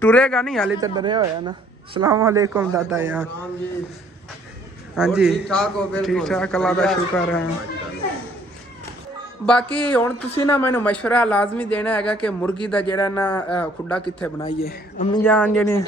ਟੁਰੇਗਾ ਨਹੀਂ ਹਾਲੇ ਤਾਂ ਡਰਿਆ ਹੋਇਆ ਨਾ। ਸਲਾਮ ਵਾਲੇਕੁਮ ਦਾਦਾ ਯਾਰ। ਹਾਂਜੀ ਠੀਕ ਠਾਕ ਅੱਲਾ ਦਾ ਸ਼ੁਕਰ ਹੈ। ਬਾਕੀ ਹੁਣ ਤੁਸੀਂ ਨਾ ਮੈਨੂੰ ਮਸ਼ਵਰਾ ਲਾਜ਼ਮੀ ਦੇਣਾ ਹੈਗਾ ਕਿ ਮੁਰਗੀ ਦਾ ਜਿਹੜਾ ਨਾ ਖੁੱਡਾ ਕਿੱਥੇ ਬਣਾਈਏ। ਅੰਮੀ ਜਾਨ ਜਿਹੜੀ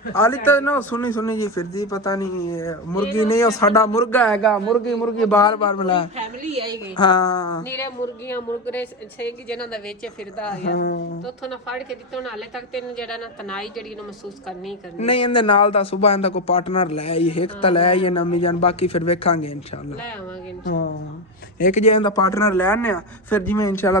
ਹਾਲੀ ਤਾਂ ਨਾ ਸੁਣੀ ਜੀ ਫਿਰਦੀ ਪਤਾ ਨਹੀਂ ਮੁਰਗੀ ਨਹੀਂ ਉਹ ਸਾਡਾ ਮੁਰਗਾ ਹੈਗਾ। ਮੁਰਗੀ ਬਾਰ ਬਣਾ ਫੈਮਿਲੀ ਆਈ ਗਈ ਹਾਂ ਨੀਰੇ ਮੁਰਗੀਆਂ ਮੁਰਗਰੇ ਸਿੰਘ ਜਿਹਨਾਂ ਦਾ ਵਿੱਚ ਫਿਰਦਾ ਆ ਤੇ ਉੱਥੋਂ ਨਾ ਫੜ ਕੇ ਦਿੱਤੋਂ ਹਾਲੇ ਤੱਕ ਤੈਨੂੰ ਜਿਹੜਾ ਨਾ ਤਨਾਈ ਜਿਹੜੀ ਨੂੰ ਮਹਿਸੂਸ ਕਰਨੀ ਨਹੀਂ। ਇਹਦੇ ਨਾਲ ਦਾ ਸੁਬਾ ਇਹਦਾ ਕੋਈ ਪਾਰਟਨਰ ਲੈ ਆਈ ਇੱਕ ਤਾਂ ਲੈ ਆਈਏ ਨਾ ਅੰਮੀ ਜਾਨ। ਬਾਕੀ ਫਿਰ ਵੇਖਾਂਗੇ ਇਨਸ਼ਾਅੱਲਾ ਲੈ ਆਵਾਂਗੇ ਹਾਂ ਇੱਕ ਜੇ ਇਹਦਾ ਪਾਰਟਨਰ ਲੈ ਆਨੇ ਆ ਫਿਰ ਜਿਵੇਂ ਇਨਸ਼ਾਅੱਲਾ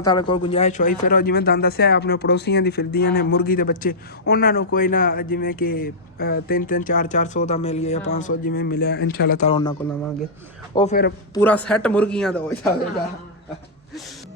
ਤਾਲਾ ਕੋਲ ਗੁੰਜਾਇਸ਼ ਹੋਈ ਫਿਰ ਉਹ ਜਿਵੇਂ ਤੁਹਾਨੂੰ ਦੱਸਿਆ ਆਪਣੇ ਪੜੋਸੀਆਂ ਦੀ ਫਿਰਦੀਆਂ ਨੇ ਮੁਰਗੀ ਦੇ ਬੱਚੇ ਉਹਨਾਂ ਨੂੰ ਕੋਈ ਨਾ ਜਿਵੇਂ ਕਿ 300 400 ਦਾ ਮਿਲ ਗਿਆ ਜਾਂ 500 ਜਿਵੇਂ ਮਿਲਿਆ ਇਨਸ਼ਾਅੱਲਾ ਤਾਲਾ ਉਹਨਾਂ ਕੋਲ ਲਵਾਂਗੇ। ਉਹ ਫਿਰ ਪੂਰਾ ਸੈੱਟ ਮੁਰਗੀਆਂ ਦਾ ਹੋ ਜਾਵੇਗਾ।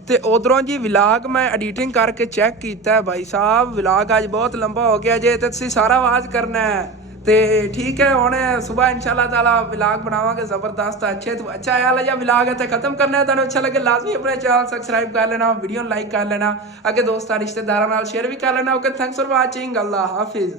ਤੇ ਉਧਰੋਂ ਜੀ ਵਿਲਾਗ ਮੈਂ ਐਡੀਟਿੰਗ ਕਰਕੇ ਚੈੱਕ ਕੀਤਾ ਭਾਈ ਸਾਹਿਬ ਵਿਲਾਗ ਅੱਜ ਬਹੁਤ ਲੰਬਾ ਹੋ ਗਿਆ ਜੇ ਤੇ ਤੁਸੀਂ ਸਾਰਾ ਆਵਾਜ਼ ਕਰਨਾ ਹੈ ਤੇ ठीक है। ਹੁਣ ਸੁਬਹ ਇਨਸ਼ਾਅੱਲਾ ਤਾਲਾ ਵਿਲਾਗ ਬਣਾਵਾਂਗੇ ਜ਼ਬਰਦਸਤ ਅੱਛੇ ਤੋਂ ਅੱਛਾ ਵਾਲਾ ਜਿਹਾ ਵਿਲਾਗ ਇੱਥੇ ਖਤਮ ਕਰਨਾ ਹੈ। ਤੁਹਾਨੂੰ ਅੱਛਾ ਲੱਗੇ ਲਾਜ਼ਮੀ ਆਪਣੇ ਚੈਨਲ ਸਬਸਕ੍ਰਾਈਬ ਕਰ ਲੈਣਾ, ਵੀਡੀਓ ਨੂੰ ਲਾਈਕ ਕਰ ਲੈਣਾ, ਅੱਗੇ ਦੋਸਤਾਂ ਰਿਸ਼ਤੇਦਾਰਾਂ ਨਾਲ ਸ਼ੇਅਰ ਵੀ ਕਰ ਲੈਣਾ। Okay thanks for watching. Allah Hafiz.